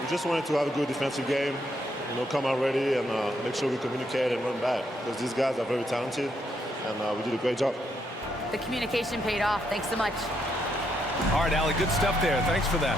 We just wanted to have a good defensive game, come out ready and make sure we communicate and run back, because these guys are very talented, and we did a great job. The communication paid off. Thanks so much. All right, Allie, good stuff there. Thanks for that.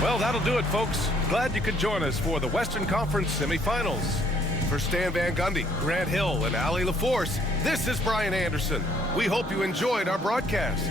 Well, that'll do it, folks. Glad you could join us for the Western Conference semifinals. For Stan Van Gundy, Grant Hill, and Allie LaForce, this is Brian Anderson. We hope you enjoyed our broadcast.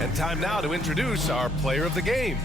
And time now to introduce our player of the game,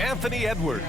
Anthony Edwards.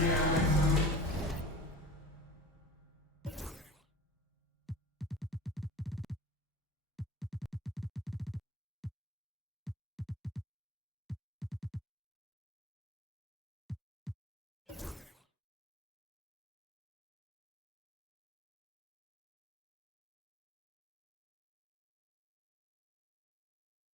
Yeah.